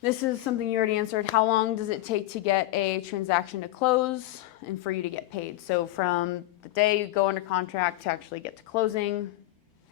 This is something you already answered. How long does it take to get a transaction to close and for you to get paid? So from the day you go under contract to actually get to closing,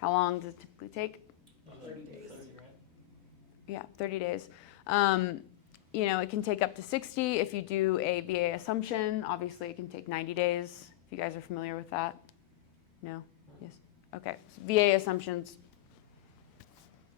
how long does it typically take? 30 days. 30, right? Yeah, 30 days. You know, it can take up to 60 if you do a VA assumption. Obviously, it can take 90 days. If you guys are familiar with that. No? Yes? Okay. So VA assumptions.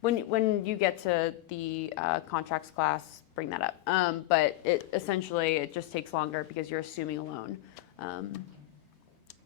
When you get to the contracts class, bring that up. But it just takes longer because you're assuming a loan.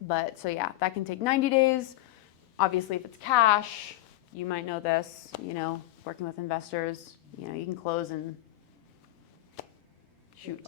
But so yeah, that can take 90 days. Obviously, if it's cash, you might know this, you know, working with investors, you know, you can close in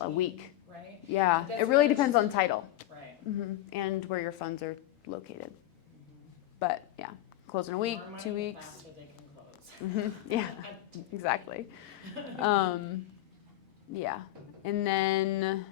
a week. Right? Yeah, That's it really what depends on title. Right. And where your funds are located. But yeah, close in a week, More money, 2 the weeks. faster they can close. Yeah, exactly. Yeah, and then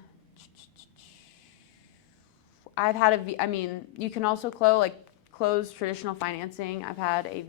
I've had I mean, you can also close traditional financing. I've had a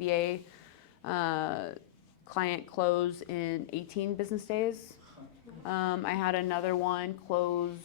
VA client close in 18 business days. I had another one close.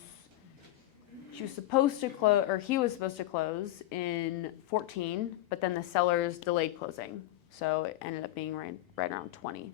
She was supposed to close, or he was supposed to close in 14, but then the sellers delayed closing. So it ended up being right around 20.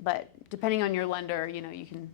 But depending on your lender, you know, you can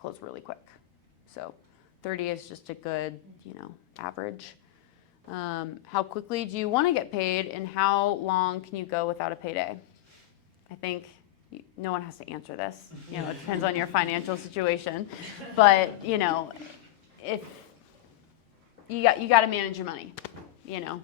close really quick. So 30 is just a good, you know, average. How quickly do you want to get paid, and how long can you go without a payday? I think no one has to answer this. You know, it depends on your financial situation. But, you know, if you got to manage your money, you know.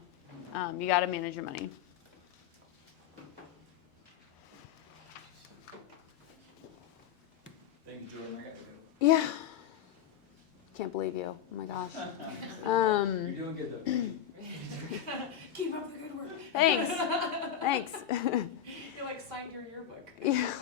You got to manage your money. Thank you, Jordan. I gotta go. Yeah. Can't believe you. Oh my gosh. You're doing good though. Keep up the good work. Thanks. Thanks. You're like signed your yearbook. Yeah.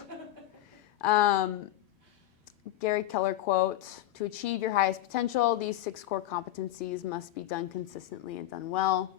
Gary Keller quote, "To achieve your highest potential, these 6 core competencies must be done consistently and done well."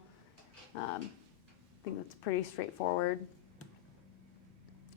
I think that's pretty straightforward.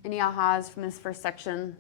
Any ahas from this first section?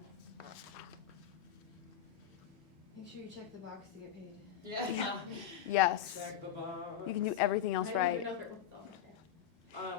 Make sure you check the box to get paid. Yeah. Yes. Check the box. You can do everything else right.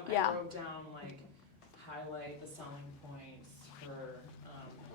Yeah. I wrote down highlight the selling points for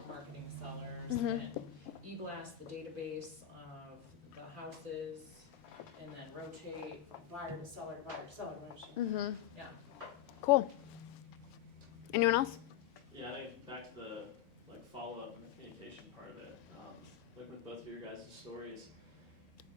marketing sellers and e-blast the database of the houses and then rotate buyer to seller, buyer to seller, buyer to seller. Yeah. Cool. Anyone else? Yeah, I think back to the follow-up and the communication part of it, with both of your guys' stories,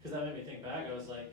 because that made me think back. I was like,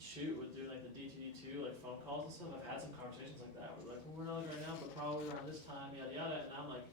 shoot, with doing the DTD2 phone calls and stuff, I've had some conversations like that. We're like, well, we're not right now, but probably around this time, yada yada. And I'm like,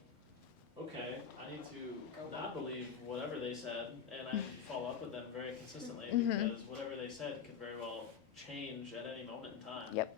okay, I need to not believe whatever they said, and I need to follow up with them very consistently because whatever they said could very well change at any moment in time. Yep.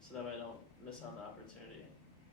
So that way I don't miss on the opportunity.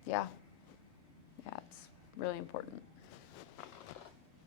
Yeah. Yeah, it's really important.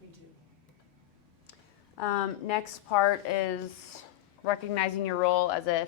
Me too. Next part is recognizing your role as a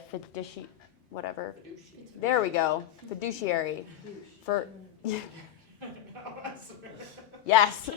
There we go. Fiduciary. For yes.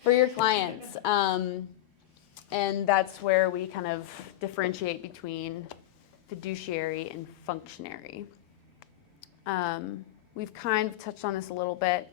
For your clients. And that's where we kind of differentiate between fiduciary and functionary. We've kind of touched on this a little bit.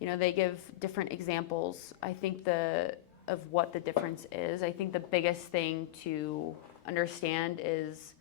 You know, they give different examples. I think of what the difference is. I think the biggest thing to understand is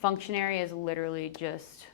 functionary is literally just,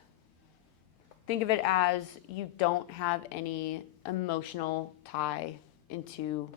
think of it as you don't have any emotional tie into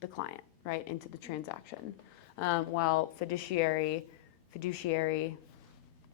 the client, right, into the transaction. While fiduciary,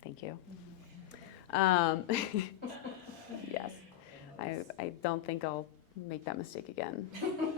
thank you. Yes, I don't think I'll make that mistake again,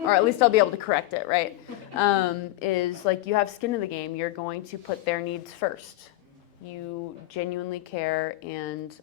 or at least I'll be able to correct it, right? Is like you have skin in the game. You're going to put their needs first. You genuinely care, and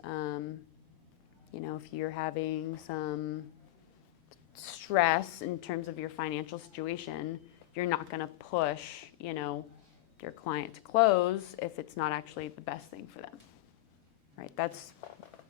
you know, if you're having some stress in terms of your financial situation, you're not going to push, you know, your client to close if it's not actually the best thing for them, right? That's,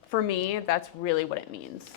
for me, that's really what it means,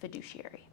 fiduciary.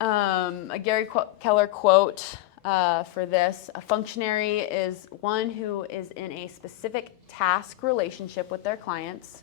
A Gary Keller quote for this: a functionary is one who is in a specific task relationship with their clients,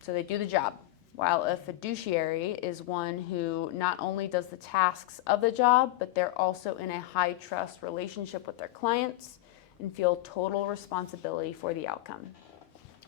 so they do the job, while a fiduciary is one who not only does the tasks of the job, but they're also in a high trust relationship with their clients and feel total responsibility for the outcome.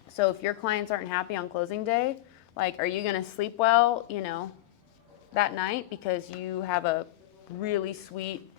So if your clients aren't happy on closing day, like, are you going to sleep well, you know, that night because you have a really sweet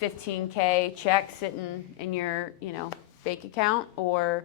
$15K check sitting in your, you know, bank account, or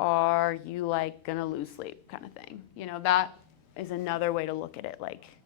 are you like gonna lose sleep kind of thing? You know, that is another way to look at it. Like,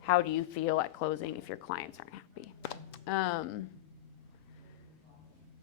how do you feel at closing if your clients aren't happy?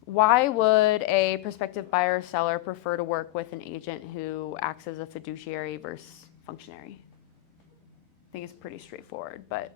Why would a prospective buyer or seller prefer to work with an agent who acts as a fiduciary versus functionary? I think it's pretty straightforward, but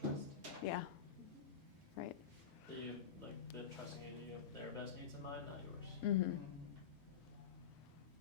Trust. yeah, right. You, like, they're trusting you, you have their best needs in mind, not yours. Mm-hmm.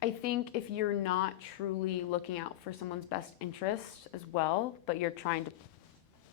I think if you're not truly looking out for someone's best interest as well, but you're trying to,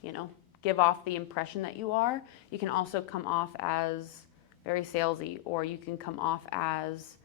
you know, give off the impression that you are, you can also come off as very salesy, or you can come off as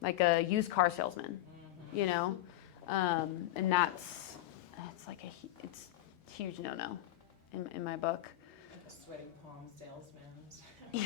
like a used car salesman, you know, and it's like it's huge no-no in my book. Like a sweaty palm salesman. Yeah.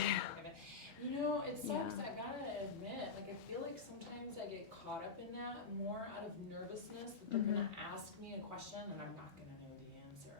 You know, it sucks, Yeah. I gotta admit, like, I feel like sometimes I get caught up in that more out of nervousness that they're gonna ask me a question and I'm not gonna know the answer.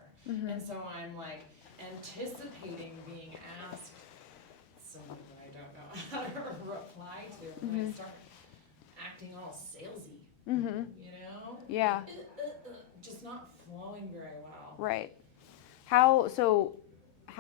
And so I'm like anticipating being asked something that I don't know how to reply to, and I start acting all salesy, you know? Yeah. Just not flowing very well. Right. How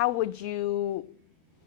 would you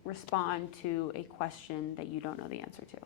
respond to a question that you don't know the answer to?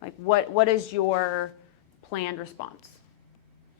Like, what is your planned response?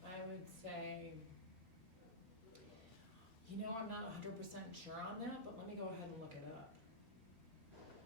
I would say, you know, I'm not 100% sure on that, but let me go ahead and look it up.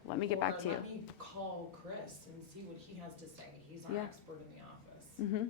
Let me get back to you. Or let me call Chris and see what he has to say. He's our Yeah. expert in the office. Mm-hmm.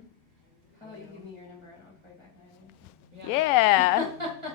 How about you give me your number and I'll call you back later? Yeah.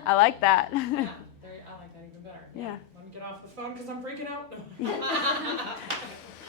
I like that. Yeah, I like that even better. Yeah. Let me get off the phone because I'm freaking out.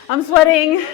I'm sweating.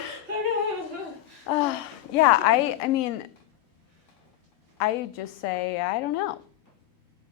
Yeah, I mean, I just say, I don't know.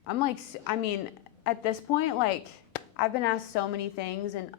I'm like, I mean, at this point, like, I've been asked so many things, and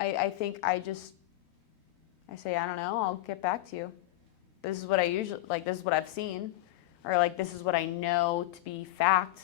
I think I say, I don't know, I'll get back to you. This is what I usually, like, this is what I've seen, or like, this is what I know to be fact.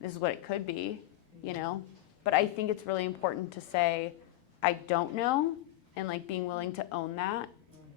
This is what it could be, you know? But I think it's really important to say, I don't know, and like being willing to own that,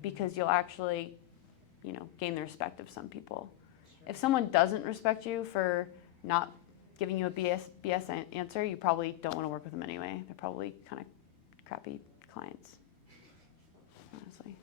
because you'll actually, you know, gain the respect of some people. If someone doesn't respect you for not giving you a BS answer, you probably don't want to work with them anyway. They're probably kind of crappy clients, honestly.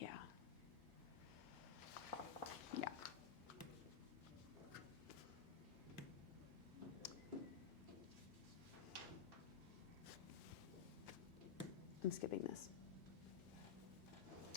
Yeah. Yeah. I'm skipping this.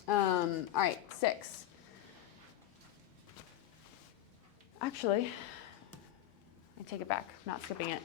All right, 6. Actually, take it back. I'm not skipping it.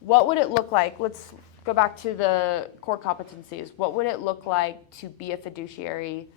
What would it look like? Let's go back to the core competencies. What would it look like to be a fiduciary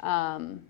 for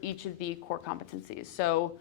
each of the core competencies? So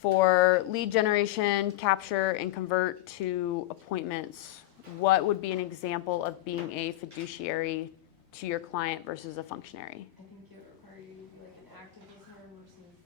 for lead generation, capture, and convert to appointments, what would be an example of being a fiduciary to your client versus a functionary? I think it would require you to be like an active listener versus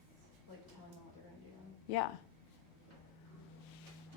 like telling them what they're gonna do. Yeah.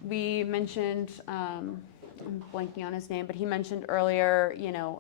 We mentioned, I'm blanking on his name, but he mentioned earlier,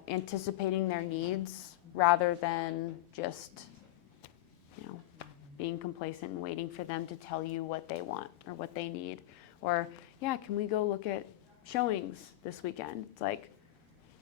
anticipating their needs rather than just, being complacent and waiting for them to tell you what they want or what they need. Or, yeah, can we go look at showings this weekend? It's like,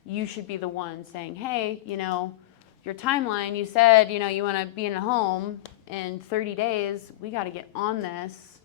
you should be the one saying, hey, your timeline, you said, you want to be in a home in 30 days. We got to get on this.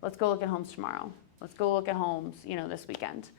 Let's go look at homes tomorrow. Let's go look at homes, this weekend.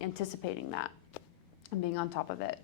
Anticipating that and being on top of it.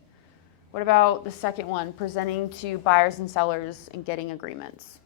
What about the second one, presenting to buyers and sellers and getting agreements?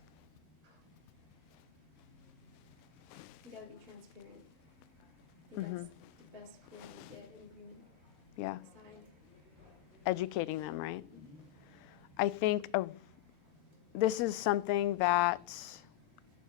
You gotta be transparent. I think that's the best way to get an agreement Yeah. signed. Educating them, right? I think this is something that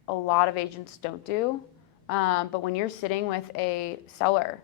a lot of agents don't do. But when you're sitting with a seller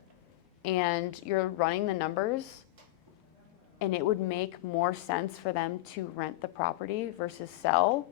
and you're running the numbers, and it would make more sense for them to rent the property versus sell,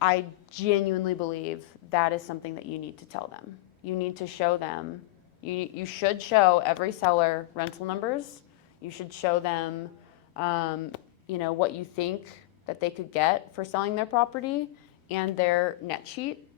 I genuinely believe that is something that you need to tell them. You need to show them, you should show every seller rental numbers. You should show them, what you think that they could get for selling their property and their net sheet,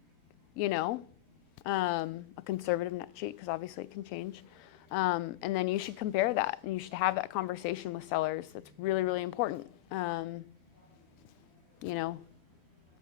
a conservative net sheet, because obviously it can change. And then you should compare that, and you should have that conversation with sellers. That's really, really important.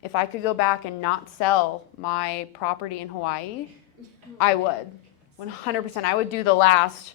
If I could go back and not sell my property in Hawaii, I would. 100%. I would do the last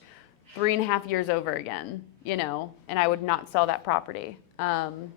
3.5 years over again, and I would not sell that property. And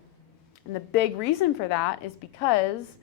the big reason for that is because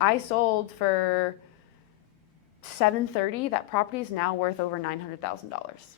I sold for $730. That property is now worth over $900,000.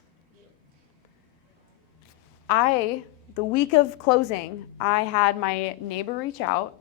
The week of closing, I had my neighbor reach out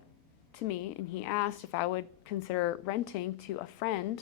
to me, and he asked if I would consider renting to a friend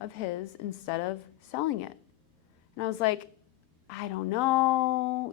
of his instead of selling it. And I was like, I don't know,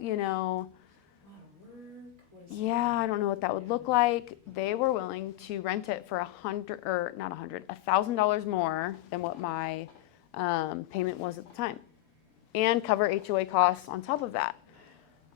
yeah, I don't know what that would look like. They were willing to rent it for $1,000 more than what my payment was at the time, and cover HOA costs on top of that.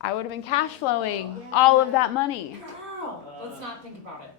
I would have been cash flowing all of that money. Girl, let's not think about it.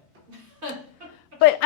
But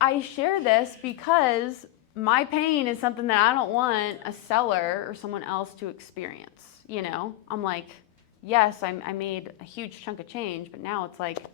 I share this because my pain is something that I don't want a seller or someone else to experience. I'm like, yes, I made a huge chunk of change, but now it's like,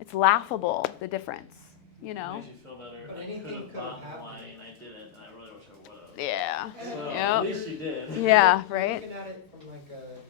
it's laughable, the difference, It makes you feel better. But I anything could have could have bought happened. Hawaii and I didn't, and I really wish I would have. Yeah. So Yep. at least you did. Yeah, right? Looking at it from like a,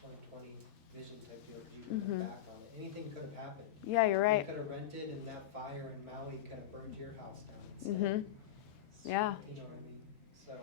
20/20 vision type deal, 'cause you can look back on it. Anything could have happened. Yeah, you're right. You could have rented, and that fire in Maui could have burned your house down instead. Mhm. Yeah. You know what I mean? So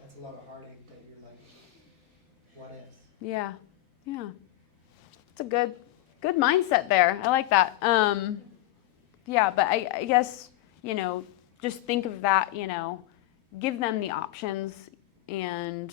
that's a lot of heartache that you're like, what ifs? Yeah. It's a good mindset there. I like that. Yeah, but I guess, just think of that, give them the options. And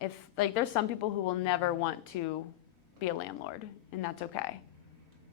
if, there's some people who will never want to be a landlord, and that's okay.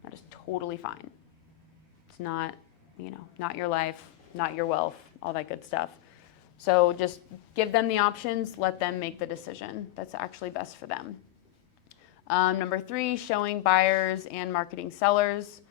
That is totally fine. It's not, not your life, not your wealth, all that good stuff. So just give them the options, let them make the decision that's actually best for them. Number 3, showing buyers and marketing sellers.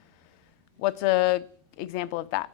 What's a example of that?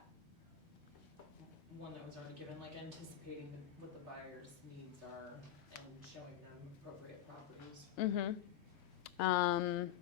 One that was already given, like anticipating what the buyer's needs are and showing them appropriate properties.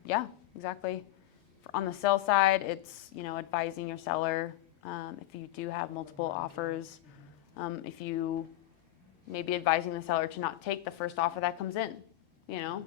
Yeah, exactly. On the sell side, it's, advising your seller if you do have multiple offers. If you maybe advising the seller to not take the first offer that comes in, if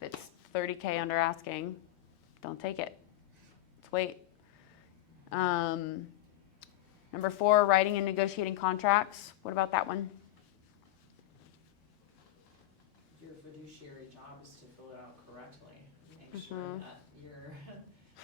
it's $30K under asking, don't take it. Let's wait. Number 4, writing and negotiating contracts. What about that one? Your fiduciary job is to fill it out correctly, make sure Mhm. that you're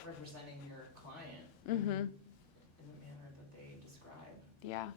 representing your client Mm-hmm. in the manner that they describe. Yeah.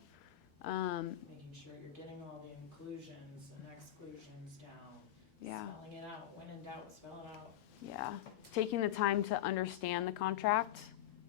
Making sure you're getting all the inclusions and exclusions down. Yeah. Spelling it out, when in doubt, spell it out. Yeah. Taking the time to understand the contract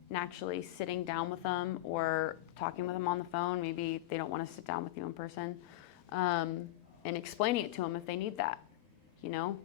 and actually sitting down with them or talking with them on the phone. Maybe they don't want to sit down with you in person. And explaining it to them if they need that, you know?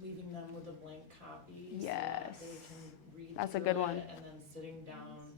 Leaving them with a blank copy so Yes. that they can read That's a through good it, one. and then sitting down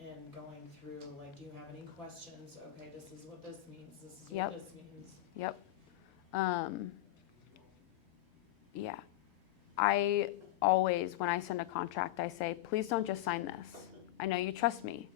and going through, like, do you have any questions? Okay, this is what this means, this is Yep. what this means. Yep. Yeah. I always, when I send a contract, I say, please don't just sign this. I know you trust me.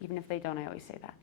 Even if they don't, I always say that.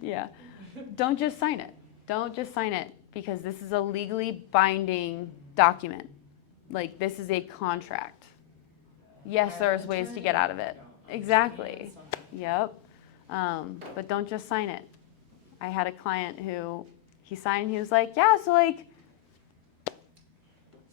Yeah. Don't just sign it. Don't just sign it because this is a legally binding document. Like, this is a contract. Yes, there's ways to get out of it. Exactly. Yep. But don't just sign it. I had a client who he signed and he was like, yeah, so like,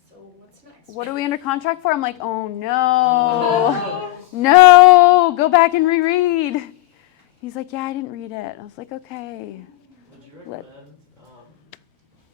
So what's next? what are we under contract for? I'm like, oh no, no, go back and reread. He's like, yeah, I didn't read it. I was like, okay. Would you recommend,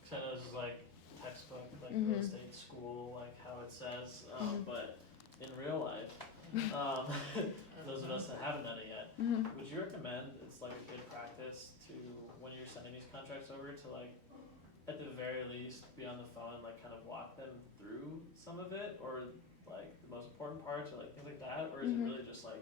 cause I know this is like textbook, like real estate school, like how it says, but in real life, those of us that haven't done it yet, would you recommend it's like a good practice to, when you're sending these contracts over, to like, at the very least, be on the phone and like kind of walk them through some of it, or like the most important parts, or like things like that, or is it really just like,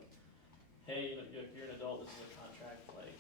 hey, you know, you're an adult, this is a contract, like,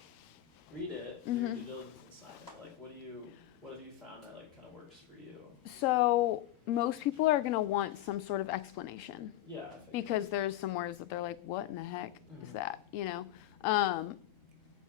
read it, do your due diligence and sign it. Like, what have you found that like kind of works for you? So most people are gonna want some sort of explanation. Yeah, I think. Because there's some words that they're like, what in the heck is that? You know,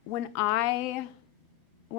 when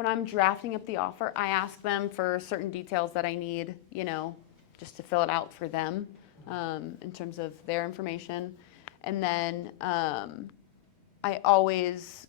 I'm drafting up the offer, I ask them for certain details that I need, you know, just to fill it out for them, in terms of their information. And then I always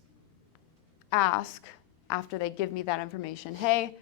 ask after they give me that information, hey,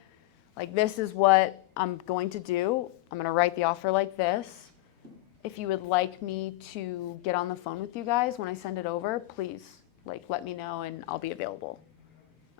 like, this is what I'm going to do. I'm going to write the offer like this. If you would like me to get on the phone with you guys when I send it over, please, like, let me know and I'll be available.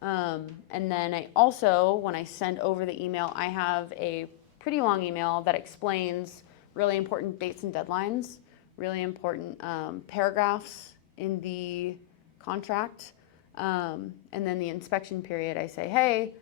And then I also, when I send over the email, I have a pretty long email that explains really important dates and deadlines, really important paragraphs in the contract. And then the inspection period, I say, hey,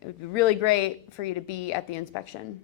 it would be really great for you to be at the inspection.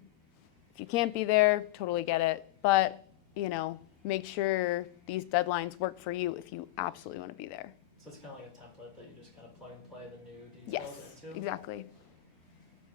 If you can't be there, totally get it. But, you know, make sure these deadlines work for you if you absolutely want to be there. So it's kind of like a template that you just kind of plug and play the new Yes, details into? exactly.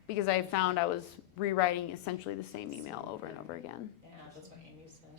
Because I found I was rewriting essentially the same email over and over again. Yeah, that's what Amy said.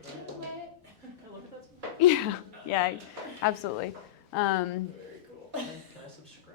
Can I look at that? Yeah, yeah, absolutely. Very cool. Can I subscribe?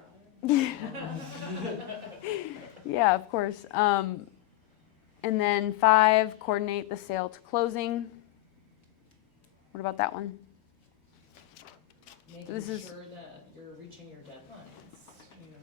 Yeah, of course. And then 5, coordinate the sale to closing. What about that one? Making This is- sure that you're reaching your deadlines, you know,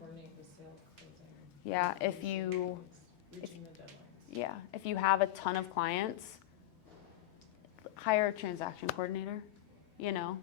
coordinate the sale closing. Yeah, if you Reaching the deadlines. Yeah, if you have a ton of clients, hire a transaction coordinator, you know.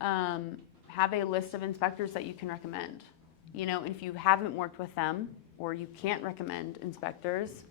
Have a list of inspectors that you can recommend. You know, and if you haven't worked with them or you can't recommend inspectors,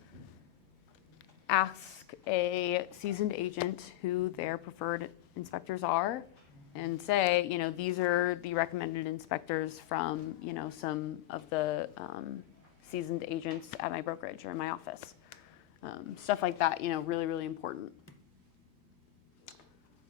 ask a seasoned agent who their preferred inspectors are and say, you know, these are the recommended inspectors from, you know, some of the seasoned agents at my brokerage or in my office. Stuff like that, you know, really, really important.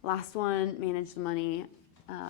Last one, manage the money.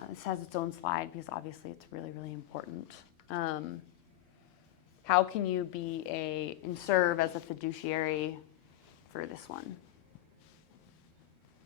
This has its own slide because obviously it's really, really important. How can you be and serve as a fiduciary for this one?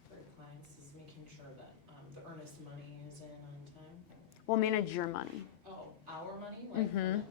For your clients is making sure that the earnest money is in on time. Well, manage your money. Oh, our money? Like,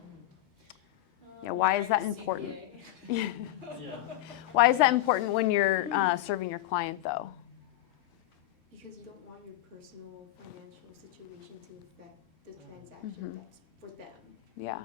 Yeah, why is that like important? CPA? Yeah. Why is that important when you're serving your client, though? because you don't want your personal financial situation to affect the transaction that's for them. Yeah.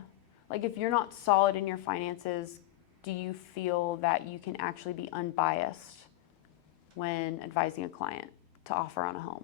Like if you're not solid in your finances, do you feel that you can actually be unbiased when advising a client to offer on a home?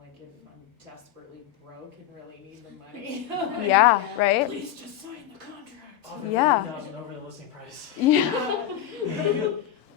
Like if I'm desperately broke and really need the money. Yeah, right? Please just sign the contract. Offer Yeah. $50,000 over the listing price. Yeah.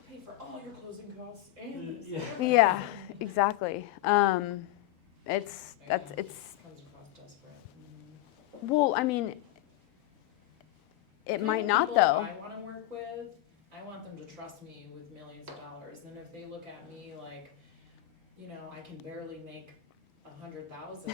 Pay for all your closing costs and this. Yeah. Yeah, exactly. It's Comes across desperate. well, I mean, it might The not people though. I wanna work with, I want them to trust me with millions of dollars, and if they look at me like, you know, I can barely make 100,000,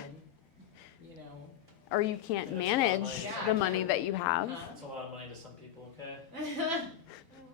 you know. Or you can't That's a lot of manage money. Yeah, the I money can. that you have. That's a lot of money to some people, okay? Well,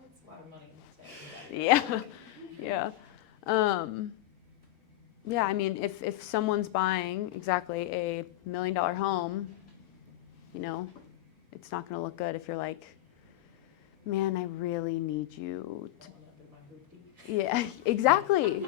it's a lot of money. So. Yeah. Yeah. Yeah, I mean, if someone's buying exactly $1 million home, you know, it's not going to look good if you're like, man, I really need you to. Yeah, exactly.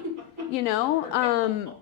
You know,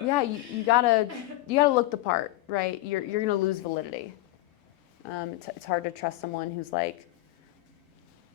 yeah, you gotta look the part, right? You're gonna lose validity. It's hard to trust someone who's like,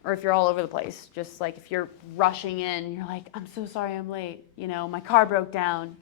or if you're all over the place, just like if you're rushing in and you're like, I'm so sorry I'm late, you know, my car broke down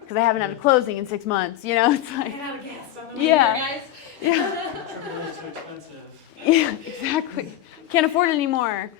because I haven't had a closing in 6 months, you know, it's like, Ran out of gas on the way Yeah. here, guys. yeah, Triple is too expensive. yeah, exactly. Can't afford it anymore.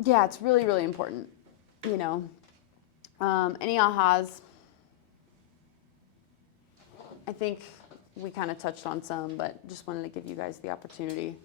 Yeah, it's really, really important, you know. Any ahas? I think we kind of touched on some, but just wanted to give you guys the opportunity.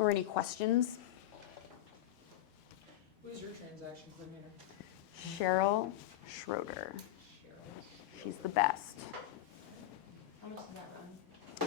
Or any questions? Who's your transaction coordinator? Cheryl Schroeder. Cheryl. She's the best. How much does that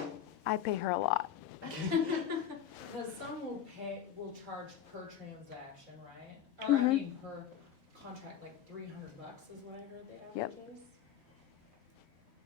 run? I pay her a lot. Because some will charge per transaction, right? Or I mean per contract, like $300 is what I heard the average is.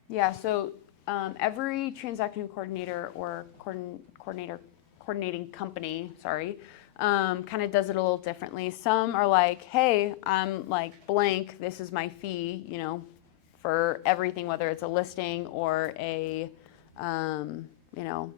Yeah, so every transaction coordinator or coordinating company, kind of does it a little differently. Some are like, hey, I'm like blank, this is my fee, you know, for everything, whether it's a listing or a, you know,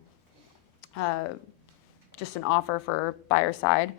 just an offer for buyer side.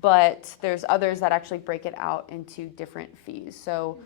But there's others that actually break it out into different fees. So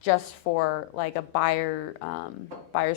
just for like a buyer's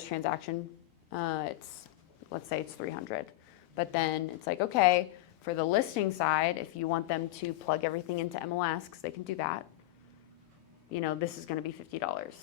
transaction, let's say it's $300. But then it's like, okay, for the listing side, if you want them to plug everything into MLS, because they can do that, you know, this is going to be $50.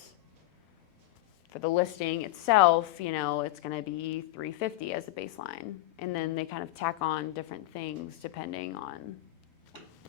For the listing itself, you know, it's going to be $350 as a baseline. And then they kind of tack on different things depending on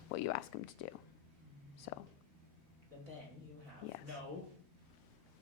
what you ask them to do. So, But then you have Yes. no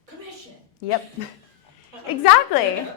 commission. yep. Exactly.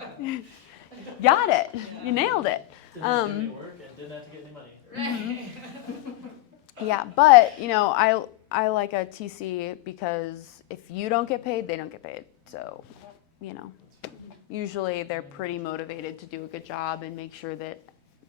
Got it. You nailed it. Didn't have to do any work and didn't have to get any money. Right. Yeah, but, you know, I like a TC because if you don't get paid, they don't get paid. So, you know, usually they're pretty motivated to do a good job and make sure that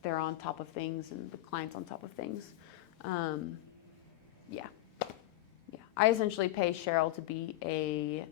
they're on top of things and the client's on top of things. Yeah. I essentially pay Cheryl to be a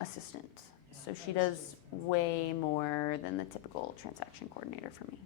assistant. So she does way more than the typical transaction coordinator for me.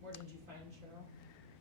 Where did you find Cheryl?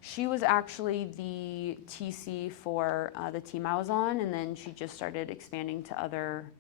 She was actually the TC for the team I was on, and then she just started expanding to other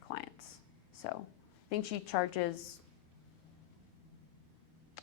clients. So I think she charges,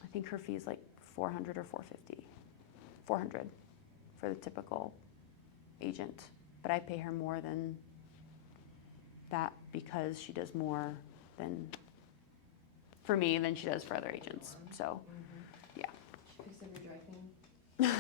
I think her fee is like $400 or $450. $400 for the typical agent, but I pay her more than that because she does more than for me than she does for other agents. So Fix up your dry clean.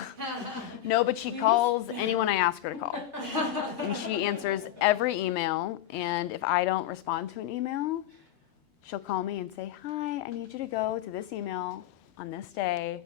no, but she calls anyone I ask her to call. And she answers every email, and if I don't respond to an email, she'll call me and say, hi, I need you to go to this email on this day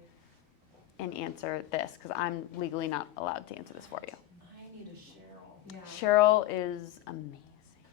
and answer this, because I'm legally not allowed to answer this for you. I need a Cheryl. Yeah. Cheryl is amazing.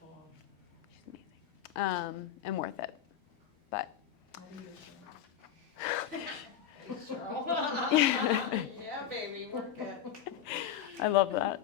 Cool. She's amazing. And worth it. But I'll be your Cheryl. Hey, Cheryl. Yeah, baby, work it. I love that.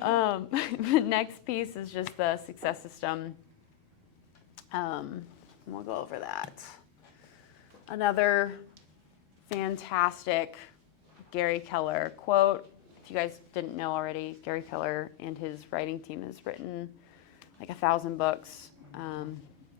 The next piece is just the success system. And we'll go over that. Another fantastic Gary Keller quote. If you guys didn't know already, Gary Keller and his writing team has written like 1,000 books.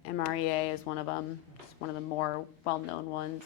MREA is one of them. It's one of the more well-known ones.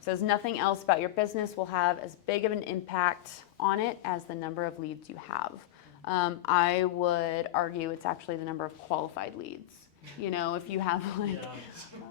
Says nothing else about your business will have as big of an impact on it as the number of leads you have. I would argue it's actually the number of qualified leads. You know, if you have like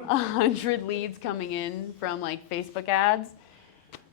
100 leads coming in from like Facebook ads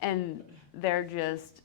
and they're just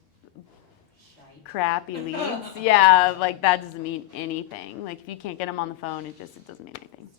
crappy leads, yeah, like that doesn't mean anything. Like if you can't get them on the phone, it doesn't mean anything.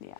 Yeah.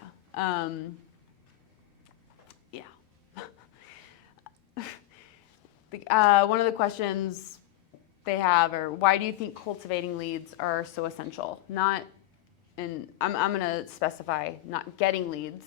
One of the questions they have are, why do you think cultivating leads are so essential? Not, and I'm going to specify, not getting leads,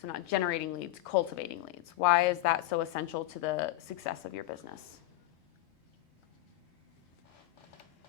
so not generating leads, cultivating leads. Why is that so essential to the success of your business?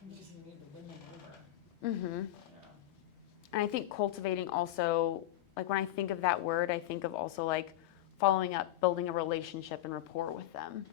You just need to win them over. Mm-hmm. Yeah. And I think cultivating also, like when I think of that word, I think of also like following up, building a relationship and rapport with them.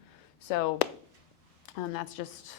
So that's just,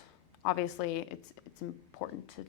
obviously, it's important to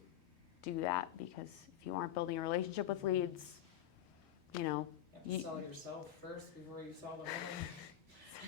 do that because if you aren't building a relationship with leads, you know. You have to sell yourself first before you sell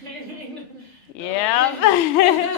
the woman. Yeah.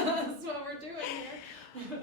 That's what we're doing here.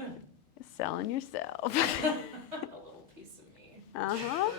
Selling yourself. A little piece of me. Uh-huh.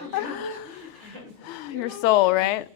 Your soul, right?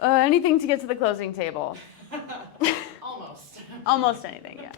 Anything to get to the closing table. Almost. Almost anything, yeah.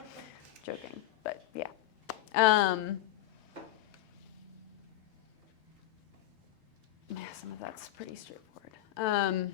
Joking, but yeah. Yeah, some of that's pretty straightforward.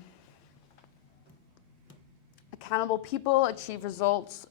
Accountable people achieve results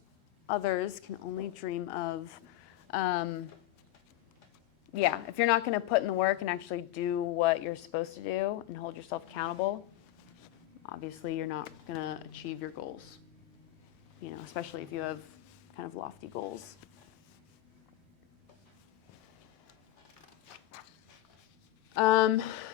others can only dream of. Yeah, if you're not going to put in the work and actually do what you're supposed to do and hold yourself accountable, obviously you're not going to achieve your goals. You know, especially if you have kind of lofty goals.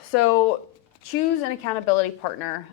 So choose an accountability partner.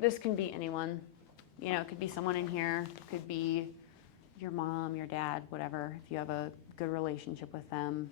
This can be anyone. You know, it could be someone in here. It could be your mom, your dad, whatever. If you have a good relationship with them.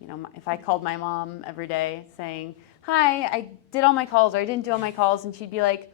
You know, if I called my mom every day saying, hi, I did all my calls or I didn't do all my calls, and she'd be like,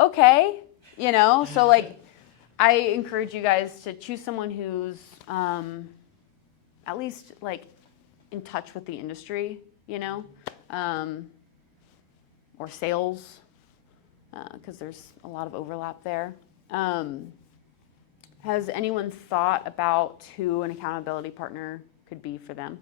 okay, you know. So like, I encourage you guys to choose someone who's at least like in touch with the industry, you know, or sales, because there's a lot of overlap there. Has anyone thought about who an accountability partner could be for them?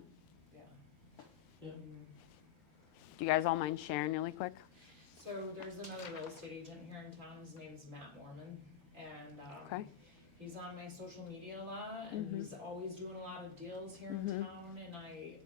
Yeah. Do you guys all mind sharing really quick? So there's another real estate agent here in town. His name's Matt Mormon, and Okay. he's on my social media a lot, and Mhm. he's always doing a lot of deals here Mhm. in town. And I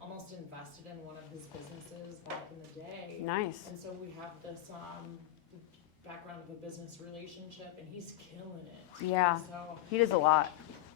almost invested in one of his businesses back in the day. Nice. And so we have this background of a business relationship, and he's killing it. Yeah. So, He does a lot.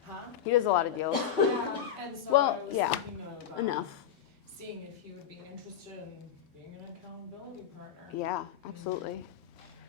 huh? He does a lot of deals. Yeah. And so Well, I was yeah. thinking of Enough. seeing if he would be interested in being an accountability partner. Yeah, absolutely.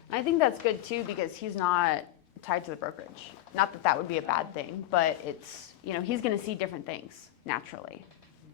And I think that's good too because he's not tied to the brokerage. Not that that would be a bad thing, but it's, you know, he's going to see different things naturally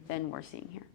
than we're seeing here.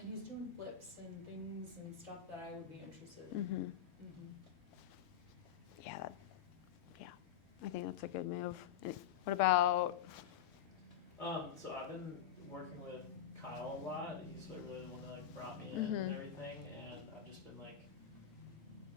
And he's doing flips and things and stuff that I would be interested in. Mm-hmm. Mhm. Yeah, I think that's a good move. And what about? So I've been working with Kyle a lot. He's like really the one that like brought me in Mhm. and everything, and I've just been like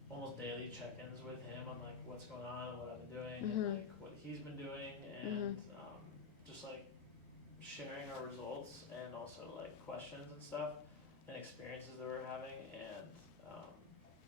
almost daily check-ins with him on like what's going on and what I've been doing Mhm. and like what he's been doing, and just like sharing our results and also like questions and stuff and experiences that we're having, and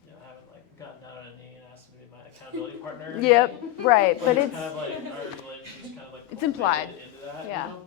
you know, I haven't like gotten down on a knee and asked him to be my accountability partner. Yep, right, but it's kind of like our relationship's kind of like It's implied. cultivated into that, Yeah. you know?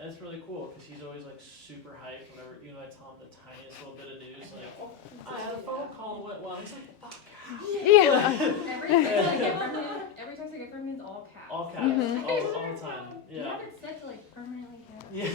And it's really cool because he's always like super hyped whenever, you know, I tell him the tiniest little bit of news, like, I had a phone call that went well. He's like, fuck, Yeah. Every text I get from him is all caps. All caps, Mhm. all the time, You yeah. have it set to like permanently caps. Yeah.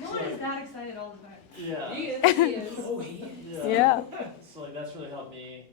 No one is that excited all the time. Yeah. He is. Oh, he is. Yeah. So like that's really helped me,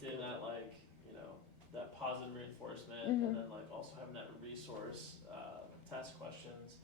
getting that like, that positive reinforcement and then like also having that resource, test questions.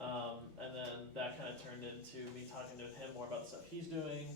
And then that kind of turned into me talking to him more about the stuff he's doing,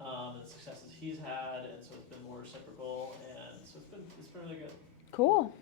and the successes he's had, and so it's been more reciprocal, and so it's been really good. Cool.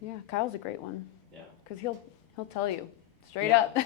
Yeah, Kyle's a great one. Yeah. Because he'll tell you straight Yeah. up,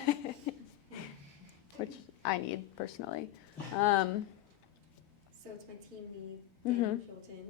which I need personally. So it's my team lead, Mhm. Dan Hilton.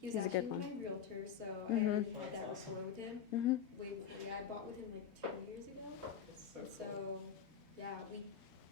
He was He's a good actually one. my realtor, so I Mhm. already Oh, had that that's awesome. rapport with him Mhm. way before. Yeah, I bought with him like 2 years ago. So So, yeah, we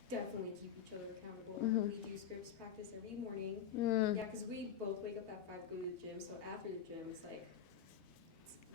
definitely keep each other accountable. Mhm. We do scripts practice every morning. Mm. Yeah, because we both wake up at 5 to go to the gym. So after the gym, it's like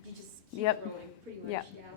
you just keep Yep. growing, pretty much. Yep. Yeah.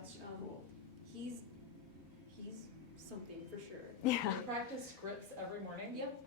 He's something for sure. Yeah. You practice scripts every morning? Yep.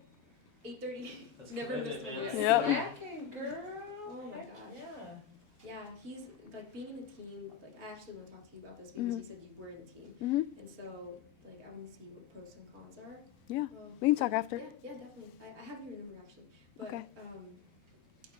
8:30. That's Never commitment, missed a man. week. Yep. Slacking, girl. Oh my Heck gosh. Yeah. Yeah, he's like being in a team. Like I actually want to talk to you about this because Mhm. you said you were in a team, Mhm. and so like I want to see what pros and cons are. Yeah. Well, We can talk after. yeah, definitely. I have your number actually, but Okay.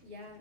yeah,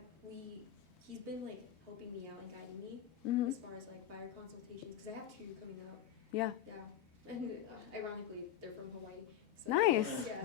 he's been like helping me out and guiding me Mhm. as far as like buyer consultations because I have 2 coming up. Yeah. Yeah, and ironically they're from Hawaii. So, Nice. Yeah,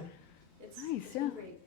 it's Nice, it's been yeah. great.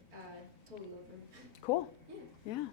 Totally love him. Cool. Yeah. Yeah.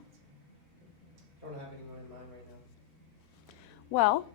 I don't have anyone in mind right now. Well,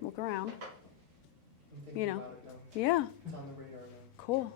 look around. I'm thinking You know. about it though. Yeah. It's on the radar now. Cool.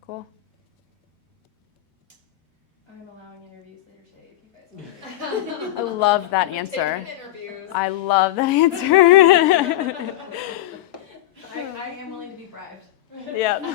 Cool. I'm allowing interviews later today if you guys want. I love that answer. Taking interviews. I love that answer. I am willing to be bribed. Yep. I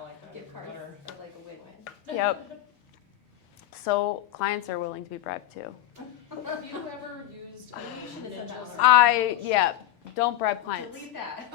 like that. Gift cards Better. are like a win-win. Yep. So clients are willing to be bribed too. Have you ever used a You should have said that ninja one. Yeah. Don't bribe clients. Delete that.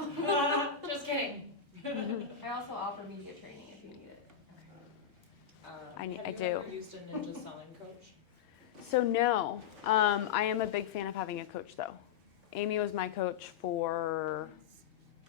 Just kidding. I also offer media training if you need it. I Have you do. ever used a ninja selling coach? So no, I am a big fan of having a coach though. Amy was my coach for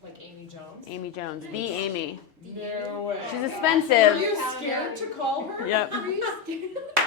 Like Amy Jones? Amy Jones, the Amy. No way. She's Were expensive. you scared to call her? Yep. Were you scared? I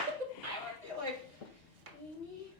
would be like, Amy?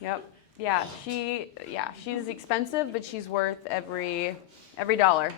Yep. Yeah, she's expensive, but she's worth every dollar.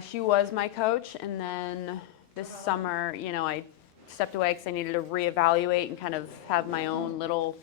She was my coach, and then this summer, I stepped away because I needed to reevaluate and kind of have my own little,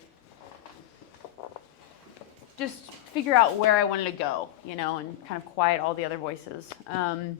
just figure out where I wanted to go, and kind of quiet all the other voices, because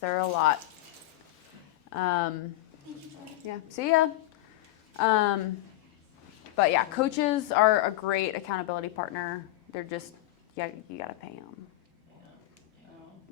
there are a lot. Yeah, see ya. But yeah, coaches are a great accountability partner. They're just, you gotta pay them.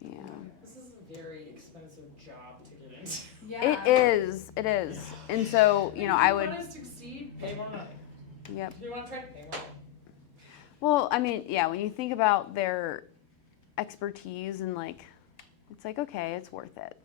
Yeah. This is a very expensive job to get into. Yeah. It is. And so, I would, If you want to succeed, pay more money. yep. If you want to try, pay more money. Well, I mean, yeah, when you think about their expertise and it's like, okay, it's worth it,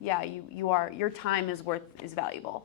Yeah, your time is valuable,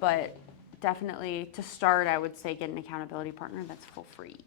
but definitely to start, I would say get an accountability partner that's for free.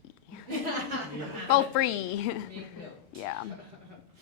For free. Yeah.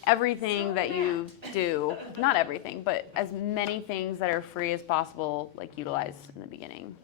Everything that you do, not everything, but as many things that are free as possible, utilize in the beginning.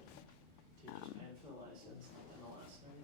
Teachers paying for the license and the last thing.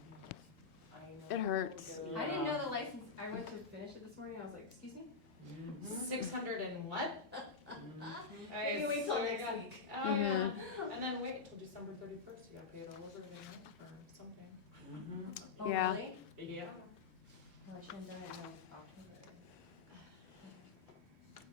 It hurts. I didn't know the license. I went to finish it this morning. I was like, excuse me? 600 and what? Maybe wait till next week. Oh, yeah. And then wait till December 31st. You gotta pay it all over again or something. Oh, Yeah. really? Yeah. Well, I should have done it in October.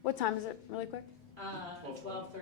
What time is it, really quick? 12:39.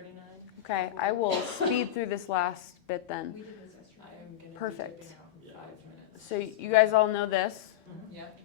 Okay, I will speed through this last bit then. We did this yesterday. I am gonna Perfect. be dipping out in 5 minutes. So you guys all know this. Yep.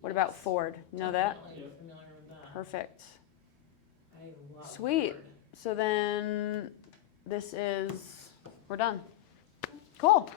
What about Ford? You know that? Definitely familiar with that. Perfect. I love Sweet. Ford. So then we're done. Cool.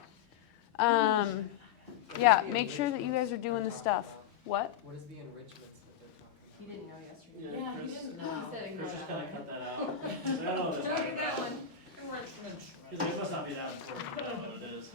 Yeah, make sure that you guys are doing the stuff. What? What is the enrichments that they're talking He didn't know yesterday. Yeah, Yeah, he Chris, didn't He know. said ignore Chris is that gonna one. cut that out. He's like, I don't know what they're Don't talking get that about. one. Enrichment. He's like, it must not be that important, I don't know what it is.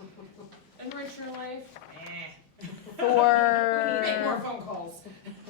Enrich your life. Eh. For Make more phone calls.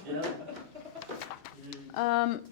Yeah.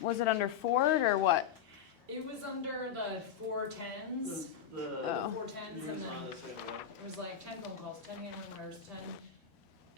was it under Ford or what? It was under the 410s. The, Oh. 410s, yours and then on the same one. it was like 10 phone calls, 10 handling letters, 10,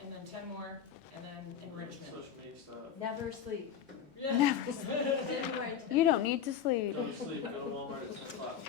and then 10 more, and then enrichment. Social media stuff. Never sleep. Yeah. Didn't write. You don't need to sleep. Go to sleep, go to Walmart at 10 o'clock.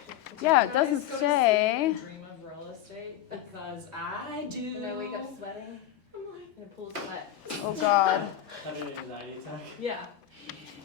Yeah, it Guys, doesn't go to say. sleep and dream of real estate because I do. And I wake up sweating I'm like, in a pool of sweat. Oh God. Having an anxiety attack. Yeah.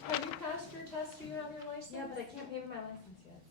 have you passed your test? Do you have your license? Yeah, but I can't pay for my license yet.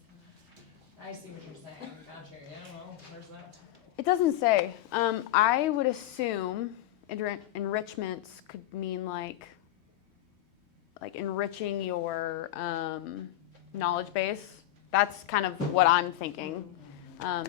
I see what you're saying. Gotcha. Yeah, well, there's that. It doesn't say. I would assume enrichments could mean like enriching your knowledge base. That's kind of what I'm thinking.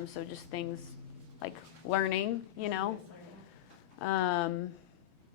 So just things like learning, you know,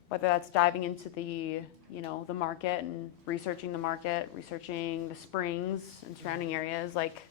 whether that's diving into the, you know, the market and researching the market, researching the springs and surrounding areas, like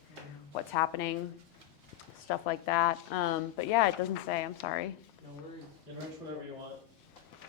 what's happening, stuff like that. But yeah, it doesn't say. I'm sorry. No worries. Enrich whatever you want.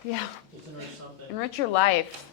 Yeah, Just enrich something. enrich your life.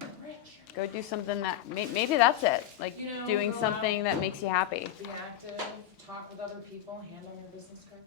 Enrich. Go do something that maybe that's it. Like You know, doing go something that makes you happy. Be active. Talk with other people. Hand them your business card.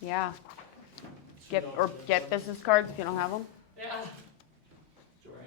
Yeah. Should you all do Get that? business cards if you don't have them. Yeah. Jordan.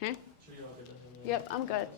Huh? Should you all get that? Yep, I'm good.